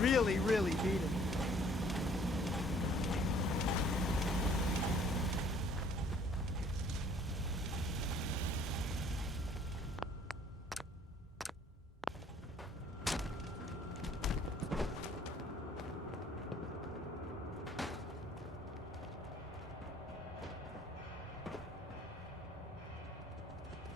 really, really beating.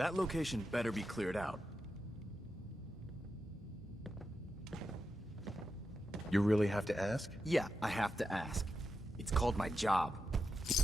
That location better be cleared out. You really have to ask? Yeah, I have to ask. It's called my job.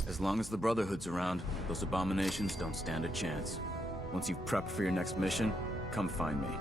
As long as the Brotherhood's around, those abominations don't stand a chance. Once you've prepped for your next mission, come find me.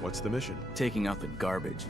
What's the mission? Taking out the garbage.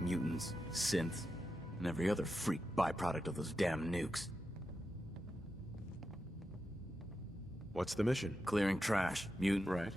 Mutants, synths, and every other freak byproduct of those damn nukes. What's the mission? Clearing trash, mutant. Right.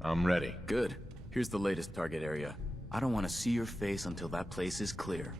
I'm ready. Good. Here's the latest target area. I don't want to see your face until that place is clear.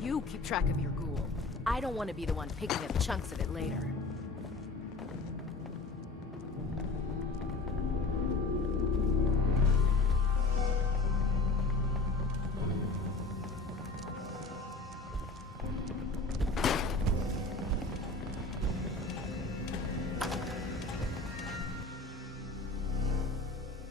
You keep track of your ghoul. I don't want to be the one picking up chunks of it later.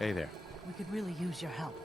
Hey there. We could really use your help.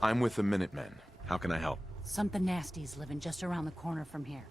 I'm with the Minutemen. How can I help? Something nasty's living just around the corner from here.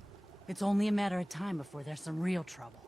It's only a matter of time before there's some real trouble.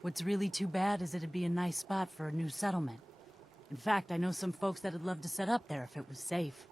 What's really too bad is it'd be a nice spot for a new settlement. In fact, I know some folks that'd love to set up there if it was safe.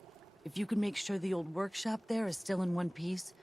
If you could make sure the old workshop there is still in one piece,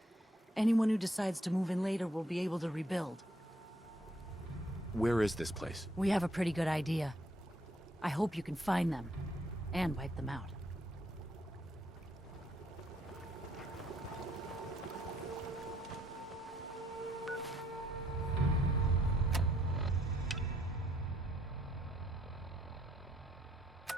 anyone who decides to move in later will be able to rebuild. Where is this place? We have a pretty good idea. I hope you can find them, and wipe them out.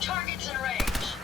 Targets in range.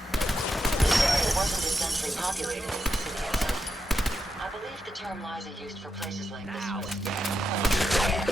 This area wasn't as densely populated as the city itself. I believe the term Liza used for places like this was...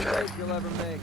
Best you'll ever make.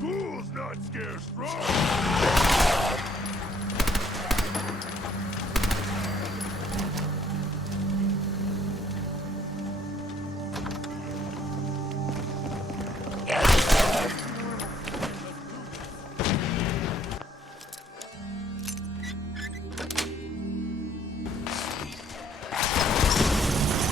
Who's not scared strong?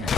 good.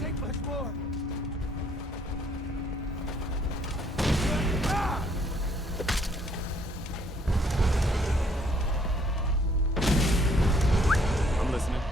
Take much more. I'm listening.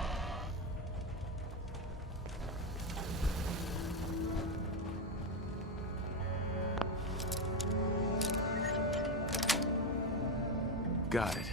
Got it.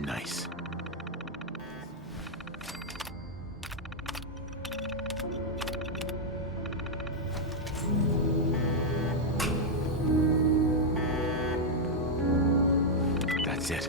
Nice. That's it.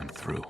I'm through.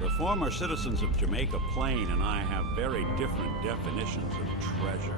The former citizens of Jamaica Plain and I have very different definitions of treasure.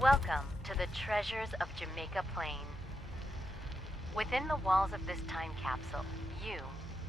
Welcome to the Treasures of Jamaica Plain. Within the walls of this time capsule, you,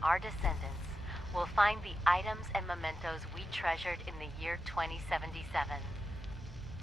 our descendants, will find the items and mementos we treasured in the year 2077.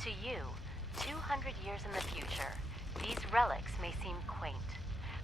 To you, 200 years in the future, these relics may seem quaint,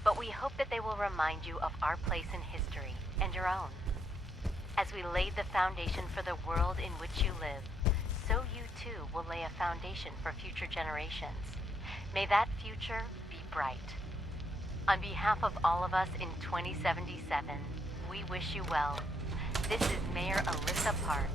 but we hope that they will remind you of our place in history and your own. As we laid the foundation for the world in which you live, so you too will lay a foundation for future generations. May that future be bright. On behalf of all of us in 2077, we wish you well. This is Mayor Alyssa Park,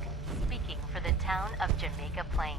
speaking for the town of Jamaica Plain.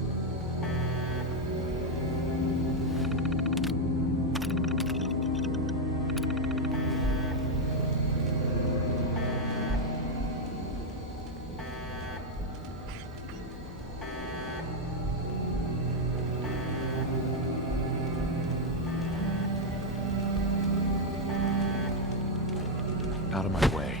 Out of my way.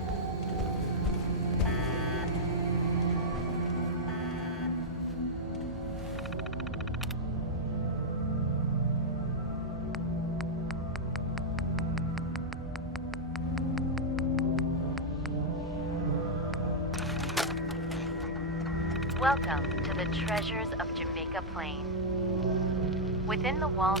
Welcome to the Treasures of Jamaica Plain. Within the walls...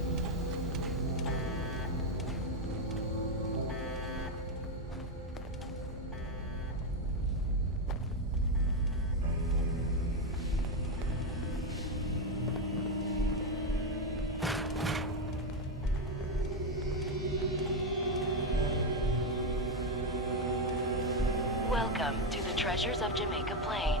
Welcome to the Treasures of Jamaica Plain.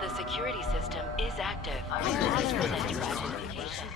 The security system is active. Please present your identification.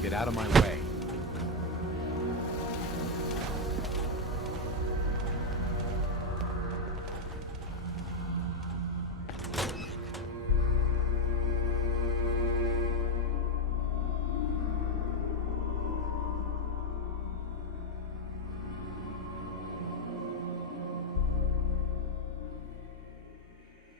Get out of my way.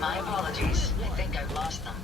My apologies. I think I've lost them.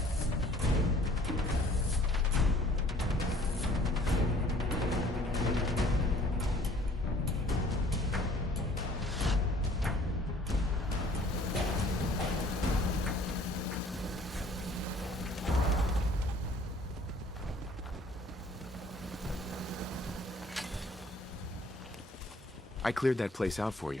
I cleared that place out for you.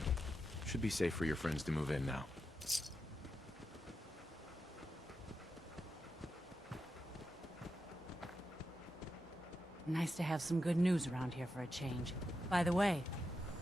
Should be safe for your friends to move in now. Nice to have some good news around here for a change. By the way,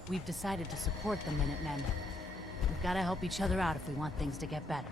we've decided to support the Minutemen. We've gotta help each other out if we want things to get better.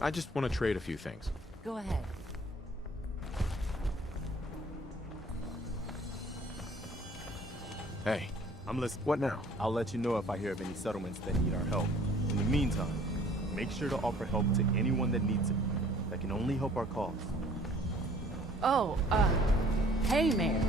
I just want to trade a few things. Go ahead. Hey, I'm listening. what now? I'll let you know if I hear of any settlements that need our help. In the meantime, make sure to offer help to anyone that needs it. That can only help our cause. Oh, hey, Mayor.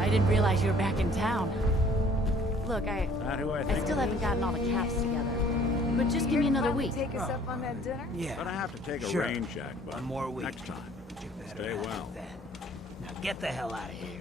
I didn't realize you were back in town. Look, I still haven't gotten all the caps together. But just give me another week. Take us up on that dinner? Yeah. But I have to take a Sure. rain check, but One more week. next time. You better Stay have well. that. Now get the hell out of here.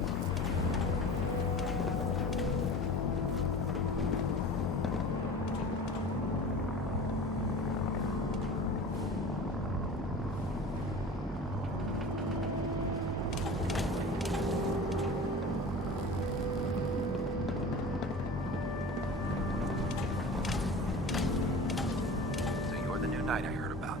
Knight I heard about.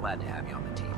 Glad to have you on the team.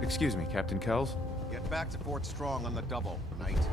Excuse me, Captain Kells? Get back to Fort Strong on the double, Knight.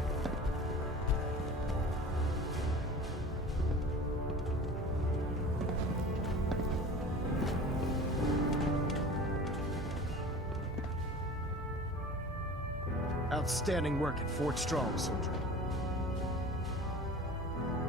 Outstanding work at Fort Strong, soldier.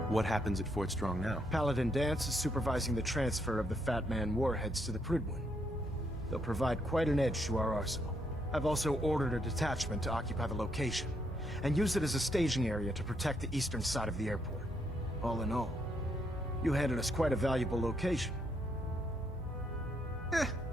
What happens at Fort Strong now? Paladin Dance is supervising the transfer of the Fat Man warheads to the Prydwen. They'll provide quite an edge to our arsenal. I've also ordered a detachment to occupy the location, and use it as a staging area to protect the eastern side of the airport. All in all, you handed us quite a valuable location.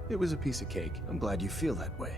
It was a piece of cake. I'm glad you feel that way,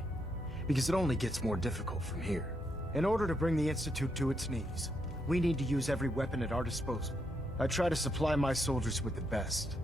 because it only gets more difficult from here. In order to bring the Institute to its knees, we need to use every weapon at our disposal. I try to supply my soldiers with the best.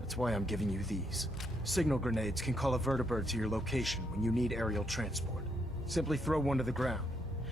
That's why I'm giving you these. Signal grenades can call a vertibird to your location when you need aerial transport. Simply throw one to the ground,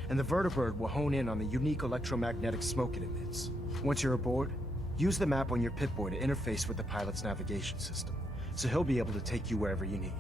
and the vertibird will hone in on the unique electromagnetic smoke it emits. Once you're aboard, use the map on your Pip-Boy to interface with the pilot's navigation system, so he'll be able to take you wherever you need.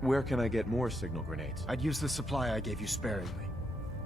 Where can I get more signal grenades? I'd use the supply I gave you sparingly.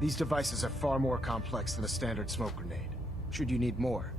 These devices are far more complex than a standard smoke grenade. Should you need more,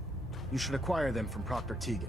you should acquire them from Proctor Tegan.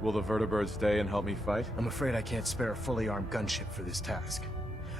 Will the vertibird stay and help me fight? I'm afraid I can't spare a fully armed gunship for this task.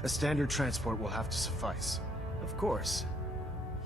A standard transport will have to suffice. Of course,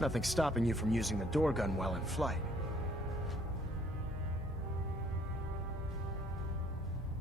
nothing stopping you from using the door gun while in flight.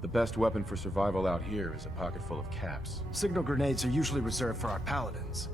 The best weapon for survival out here is a pocket full of caps. Signal grenades are usually reserved for our paladins.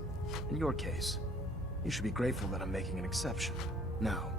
In your case, you should be grateful that I'm making an exception. Now,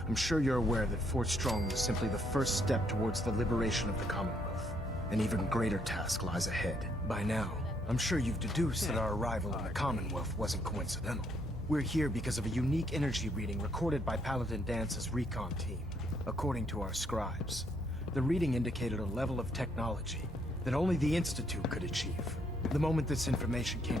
I'm sure you're aware that Fort Strong was simply the first step towards the liberation of the Commonwealth. An even greater task lies ahead. By now, I'm sure you've deduced that our arrival in the Commonwealth wasn't coincidental. We're here because of a unique energy reading recorded by Paladin Dance's recon team. According to our scribes, the reading indicated a level of technology that only the Institute could achieve. The moment this information came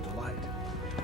to light,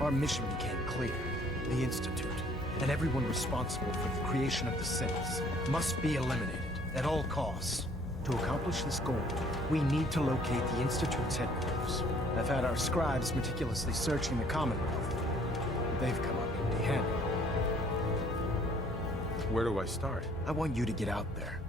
our mission became clear. The Institute, and everyone responsible for the creation of the Sins, must be eliminated at all costs. To accomplish this goal, we need to locate the Institute's headquarters. I've had our scribes meticulously searching the Commonwealth. They've come up empty-handed. Where do I start? I want you to get out there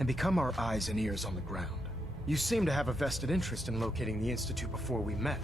and become our eyes and ears on the ground. You seem to have a vested interest in locating the Institute before we met,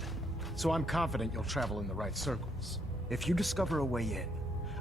so I'm confident you'll travel in the right circles. If you discover a way in,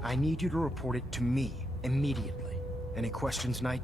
I need you to report it to me immediately. Any questions, Knight?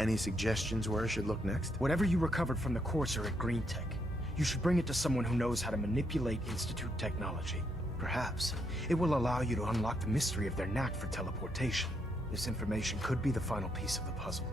Any suggestions where I should look next? Whatever you recovered from the Courser at Green Tech, you should bring it to someone who knows how to manipulate Institute technology. Perhaps it will allow you to unlock the mystery of their knack for teleportation. This information could be the final piece of the puzzle.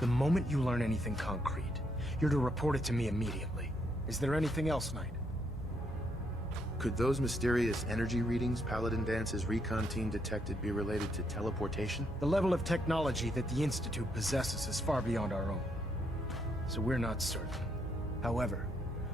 The moment you learn anything concrete, you're to report it to me immediately. Is there anything else, Knight? Could those mysterious energy readings Paladin Dance's recon team detected be related to teleportation? The level of technology that the Institute possesses is far beyond our own, so we're not certain. However,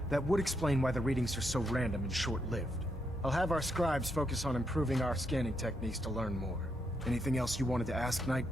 that would explain why the readings are so random and short-lived. I'll have our scribes focus on improving our scanning techniques to learn more. Anything else you wanted to ask, Knight?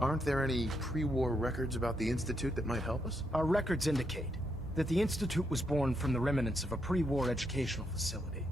Aren't there any pre-war records about the Institute that might help us? Our records indicate that the Institute was born from the remnants of a pre-war educational facility,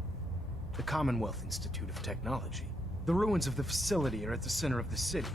the Commonwealth Institute of Technology. The ruins of the facility are at the center of the city,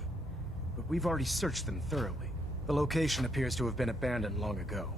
but we've already searched them thoroughly. The location appears to have been abandoned long ago,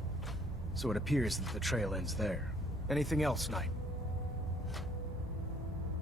so it appears that the trail ends there. Anything else, Knight?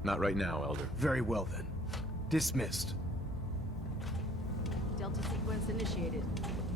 Not right now, Elder. Very well then. Dismissed. Delta sequence initiated.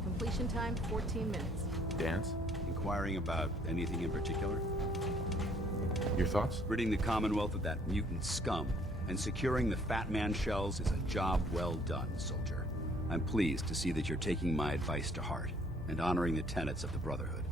Completion time, 14 minutes. Dance? Inquiring about anything in particular? Your thoughts? Ridding the Commonwealth of that mutant scum and securing the Fat Man shells is a job well done, soldier. I'm pleased to see that you're taking my advice to heart and honoring the tenets of the Brotherhood.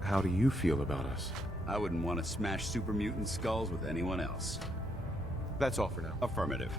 How do you feel about us? I wouldn't want to smash super mutant skulls with anyone else. That's all for now. Affirmative.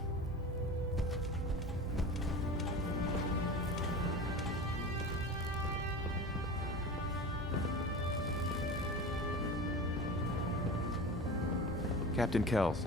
Captain Kells.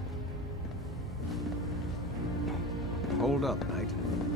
Hold up, Knight.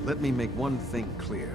Let me make one thing clear.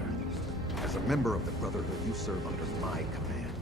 As a member of the Brotherhood, you serve under my command.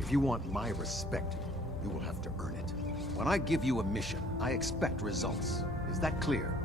If you want my respect, you will have to earn it. When I give you a mission, I expect results. Is that clear?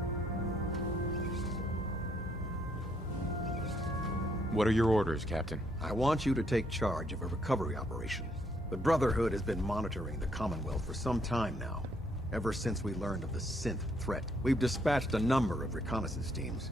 What are your orders, Captain? I want you to take charge of a recovery operation. The Brotherhood has been monitoring the Commonwealth for some time now. Ever since we learned of the synth threat, we've dispatched a number of reconnaissance teams.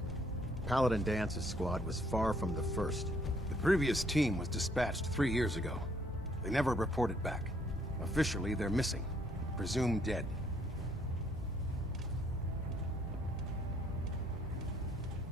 Paladin Dance's squad was far from the first. The previous team was dispatched 3 years ago. They never reported back. Officially, they're missing. Presumed dead.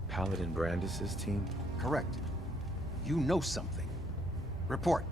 Paladin Brandis's team? Correct. You know something. Report.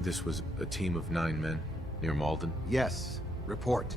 This was a team of 9 men, near Malden? Yes. Report.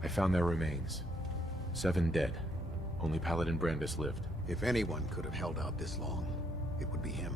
I found their remains. 7 dead. Only Paladin Brandis lived. If anyone could have held out this long, it would be him.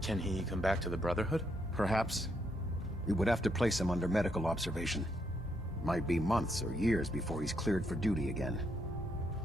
Can he come back to the Brotherhood? Perhaps. We would have to place him under medical observation. Might be months or years before he's cleared for duty again.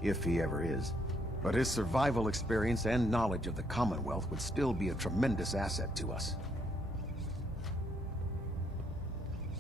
If he ever is. But his survival experience and knowledge of the Commonwealth would still be a tremendous asset to us.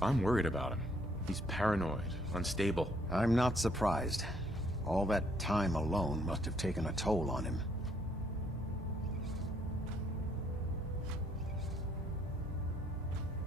I'm worried about him. He's paranoid, unstable. I'm not surprised. All that time alone must have taken a toll on him.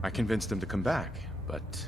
I convinced him to come back, but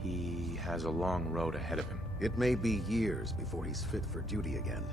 he has a long road ahead of him. It may be years before he's fit for duty again,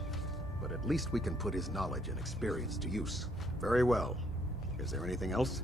but at least we can put his knowledge and experience to use. Very well. Is there anything else?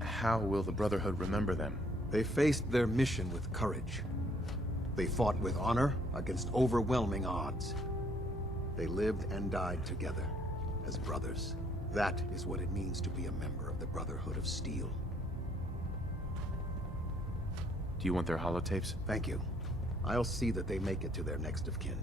How will the Brotherhood remember them? They faced their mission with courage. They fought with honor against overwhelming odds. They lived and died together, as brothers. That is what it means to be a member of the Brotherhood of Steel. Do you want their holotapes? Thank you. I'll see that they make it to their next of kin.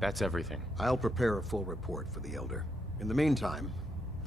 That's everything. I'll prepare a full report for the Elder. In the meantime,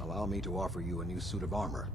allow me to offer you a new suit of armor.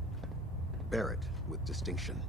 Bear it with distinction.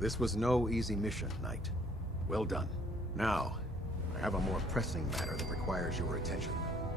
This was no easy mission, Knight. Well done. Now, I have a more pressing matter that requires your attention.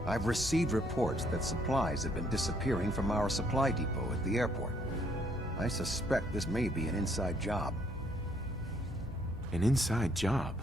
I've received reports that supplies have been disappearing from our supply depot at the airport. I suspect this may be an inside job. An inside job?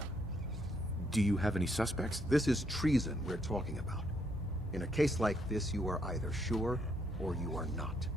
Do you have any suspects? This is treason we're talking about. In a case like this, you are either sure or you are not.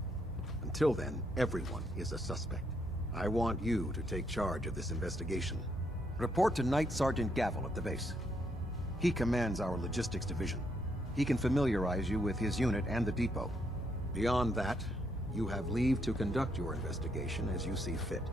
Until then, everyone is a suspect. I want you to take charge of this investigation. Report to Knight Sergeant Gavel at the base. He commands our logistics division. He can familiarize you with his unit and the depot. Beyond that, you have leave to conduct your investigation as you see fit.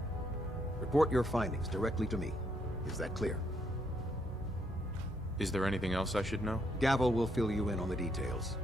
Report your findings directly to me. Is that clear? Is there anything else I should know? Gavel will fill you in on the details.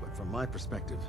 But from my perspective,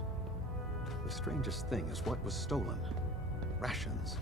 the strangest thing is what was stolen. Rations.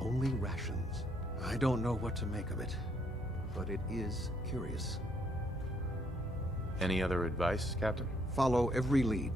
Only rations. I don't know what to make of it, but it is curious. Any other advice, Captain? Follow every lead.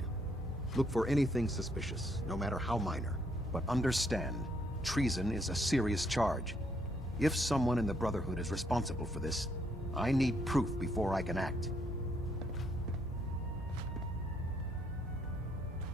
Look for anything suspicious, no matter how minor. But understand, treason is a serious charge. If someone in the Brotherhood is responsible for this, I need proof before I can act.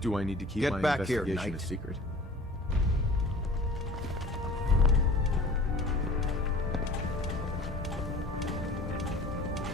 Do I need to keep my investigation a secret?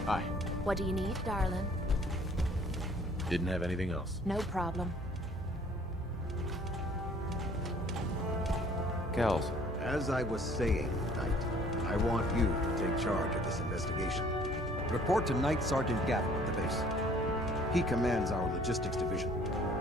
Hi. What do you need, darling? Didn't have anything else. No problem. Kells. As I was saying, Knight, I want you to take charge of this investigation. Report to Knight Sergeant Gavel at the base. He commands our logistics division.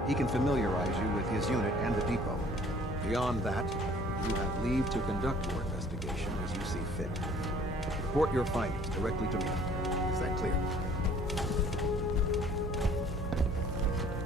He can familiarize you with his unit and the depot. Beyond that, you have leave to conduct your investigation as you see fit. Report your findings directly to me. Is that clear?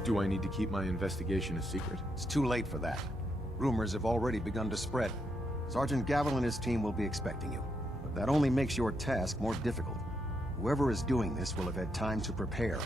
Do I need to keep my investigation a secret? It's too late for that. Rumors have already begun to spread. Sergeant Gavel and his team will be expecting you. But that only makes your task more difficult. Whoever is doing this will have had time to prepare.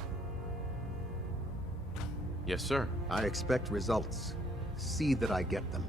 Yes, sir. I expect results. See that I get them.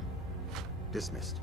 Dismissed.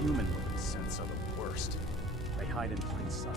Human-looking synths are the worst. They hide in plain sight.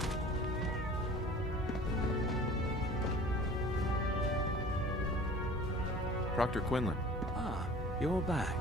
Proctor Quinlan. Ah, you're back.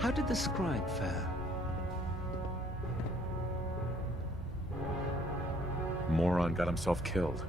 How did the scribe fare? Moron got himself killed.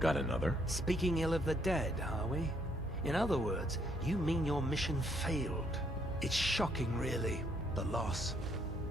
Got another? Speaking ill of the dead, are we? In other words, you mean your mission failed. It's shocking, really, the loss.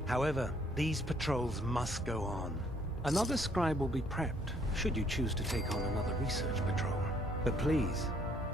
However, these patrols must go on. Another scribe will be prepped, should you choose to take on another research patrol. But please,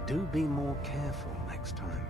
do be more careful next time.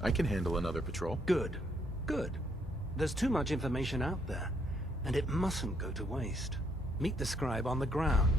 I can handle another patrol. Good. Good. There's too much information out there, and it mustn't go to waste. Meet the scribe on the ground.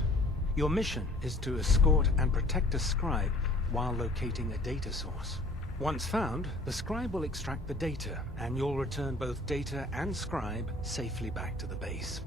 Your mission is to escort and protect a scribe while locating a data source. Once found, the scribe will extract the data, and you'll return both data and scribe safely back to the base.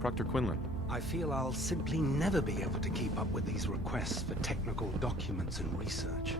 Proctor Quinlan. I feel I'll simply never be able to keep up with these requests for technical documents and research.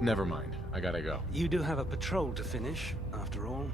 Never mind. I gotta go. You do have a patrol to finish, after all.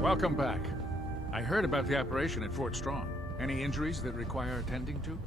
Welcome back. I heard about the operation at Fort Strong. Any injuries that require attending to?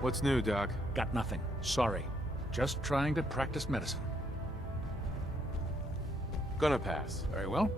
What's new, Doc? Got nothing. Sorry. Just trying to practice medicine. Gonna pass. Very well.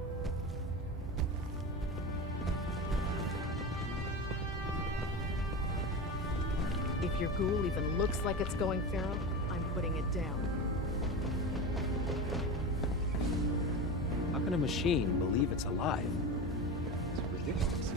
If your ghoul even looks like it's going feral, I'm putting it down. How can a machine believe it's alive? It's ridiculous.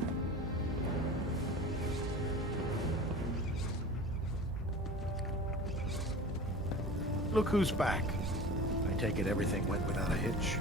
Look who's back. I take it everything went without a hitch.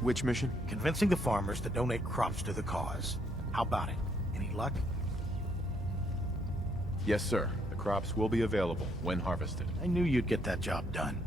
Which mission? Convincing the farmers to donate crops to the cause. How about it? Any luck? Yes, sir. The crops will be available when harvested. I knew you'd get that job done.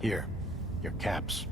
Here, your caps.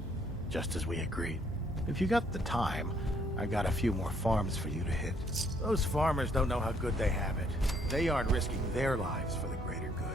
Just as we agreed. If you got the time, I got a few more farms for you to hit. Those farmers don't know how good they have it. They aren't risking their lives for the greater good.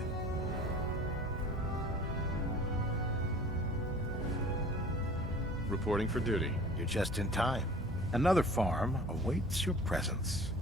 Reporting for duty. You're just in time. Another farm awaits your presence.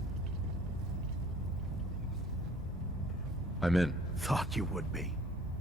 I'm in. Thought you would be.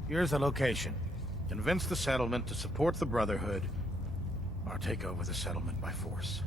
Here's the location. Convince the settlement to support the Brotherhood, or take over the settlement by force.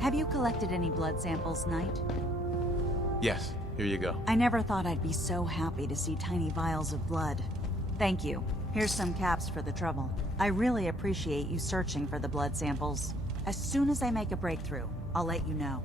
Have you collected any blood samples, Knight? Yes, here you go. I never thought I'd be so happy to see tiny vials of blood. Thank you. Here's some caps for the trouble. I really appreciate you searching for the blood samples. As soon as I make a breakthrough, I'll let you know.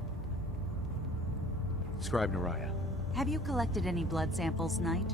Scribe Naraya. Have you collected any blood samples, Knight?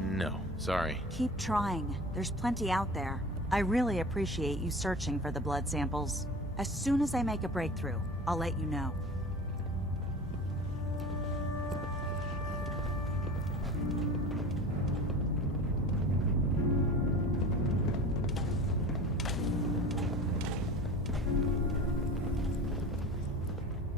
No, sorry. Keep trying. There's plenty out there. I really appreciate you searching for the blood samples. As soon as I make a breakthrough, I'll let you know.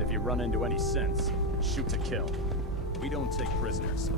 If you run into any synths, shoot to kill. We don't take prisoners.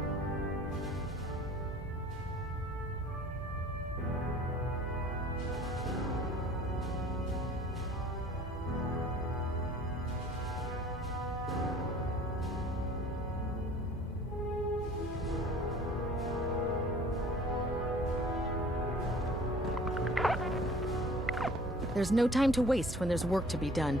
There's no time to waste when there's work to be done.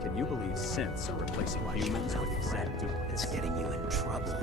Can you believe synths are replacing humans with exact duplicates? It's getting you in trouble.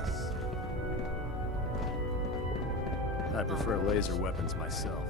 I prefer laser weapons myself.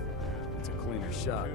It's a cleaner shot.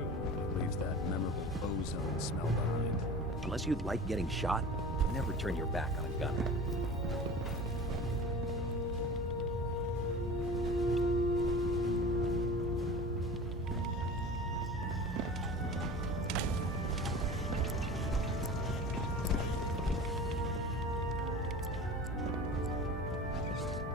Leaves that memorable ozone smell behind. Unless you'd like getting shot, never turn your back on a gun.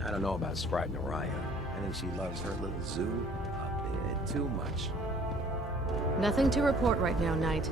I don't know about Scribe Naraya. I think she loves her little zoo a bit too much. Nothing to report right now, Knight.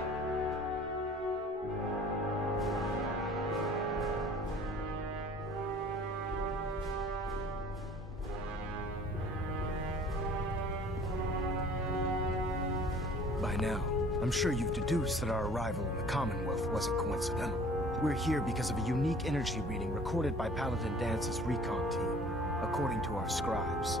now, I'm sure you've deduced that our arrival in the Commonwealth wasn't coincidental. We're here because of a unique energy reading recorded by Paladin Dance's recon team. According to our scribes,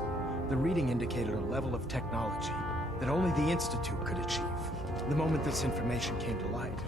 the reading indicated a level of technology that only the Institute could achieve. The moment this information came to light,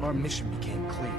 our mission became clear.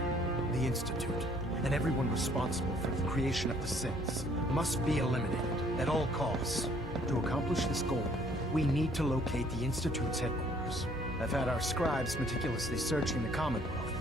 The Institute, and everyone responsible for the creation of the synths, must be eliminated at all costs. To accomplish this goal, we need to locate the Institute's headquarters. I've had our scribes meticulously searching the Commonwealth,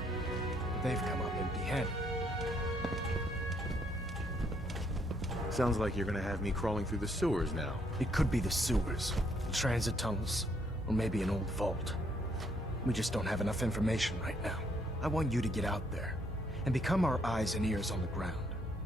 but they've come up empty-handed. Sounds like you're gonna have me crawling through the sewers now. It could be the sewers, transit tunnels, or maybe an old vault. We just don't have enough information right now. I want you to get out there and become our eyes and ears on the ground.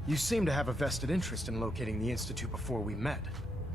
You seem to have a vested interest in locating the Institute before we met,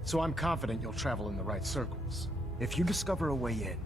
so I'm confident you'll travel in the right circles. If you discover a way in,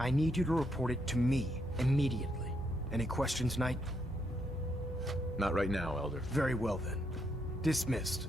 I need you to report it to me immediately. Any questions, Knight? Not right now, Elder. Very well then. Dismissed.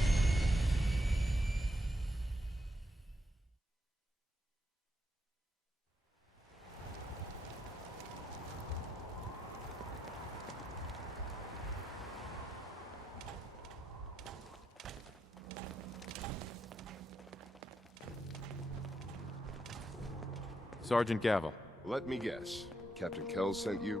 Sergeant Gavel. Let me guess. Captain Kells sent you?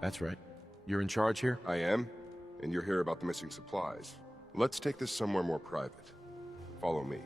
That's right. You're in charge here? I am, and you're here about the missing supplies. Let's take this somewhere more private. Follow me.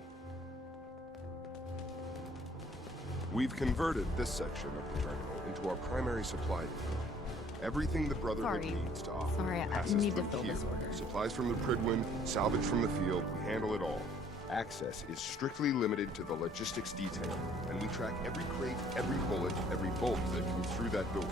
We've converted this section of the terminal into our primary supply depot. Everything the Brotherhood needs to offer. Sorry, I passes need to through fill here. this order. Supplies from the Pridwin, salvage from the field, we handle it all. Access is strictly limited to the logistics detail, and we track every crate, every bullet, every bolt that comes through that door.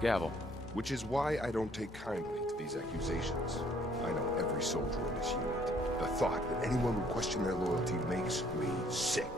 Gavel. Which is why I don't take kindly to these accusations. I know every soldier in this unit. The thought that anyone would question their loyalty makes me sick.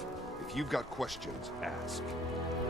If you've got questions, ask.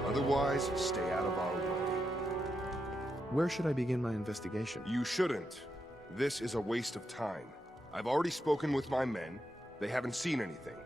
Otherwise, stay out of our way. Where should I begin my investigation? You shouldn't. This is a waste of time. I've already spoken with my men. They haven't seen anything.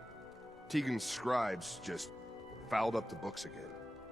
Tegan's scribes just fouled up the books again.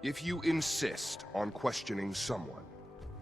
If you insist on questioning someone,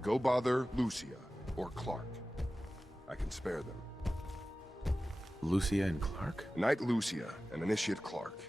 go bother Lucia or Clark. I can spare them. Lucia and Clark? Knight Lucia and Initiate Clark.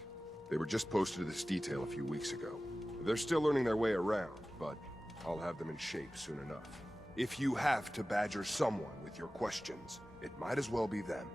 They were just posted to this detail a few weeks ago. They're still learning their way around, but I'll have them in shape soon enough. If you have to badger someone with your questions, it might as well be them.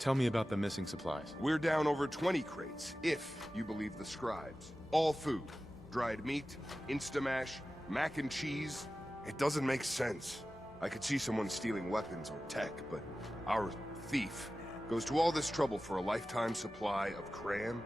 Tell me about the missing supplies. We're down over 20 crates, if you believe the scribes. All food. Dried meat, Instamash, mac and cheese. It doesn't make sense. I could see someone stealing weapons or tech, but our thief goes to all this trouble for a lifetime supply of cram?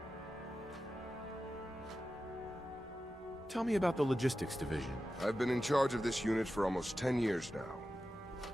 Tell me about the logistics division. I've been in charge of this unit for almost 10 years now.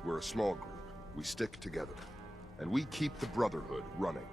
We're a small group. We stick together. And we keep the Brotherhood running.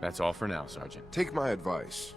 That's all for now, Sergeant. Take my advice.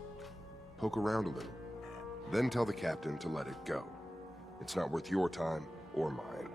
Poke around a little. Then tell the captain to let it go. It's not worth your time or mine.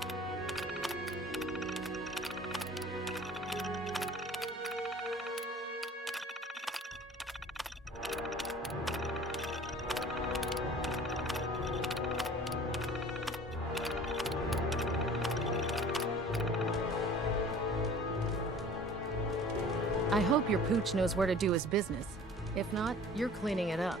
I hope your pooch knows where to do his business. If not, you're cleaning it up.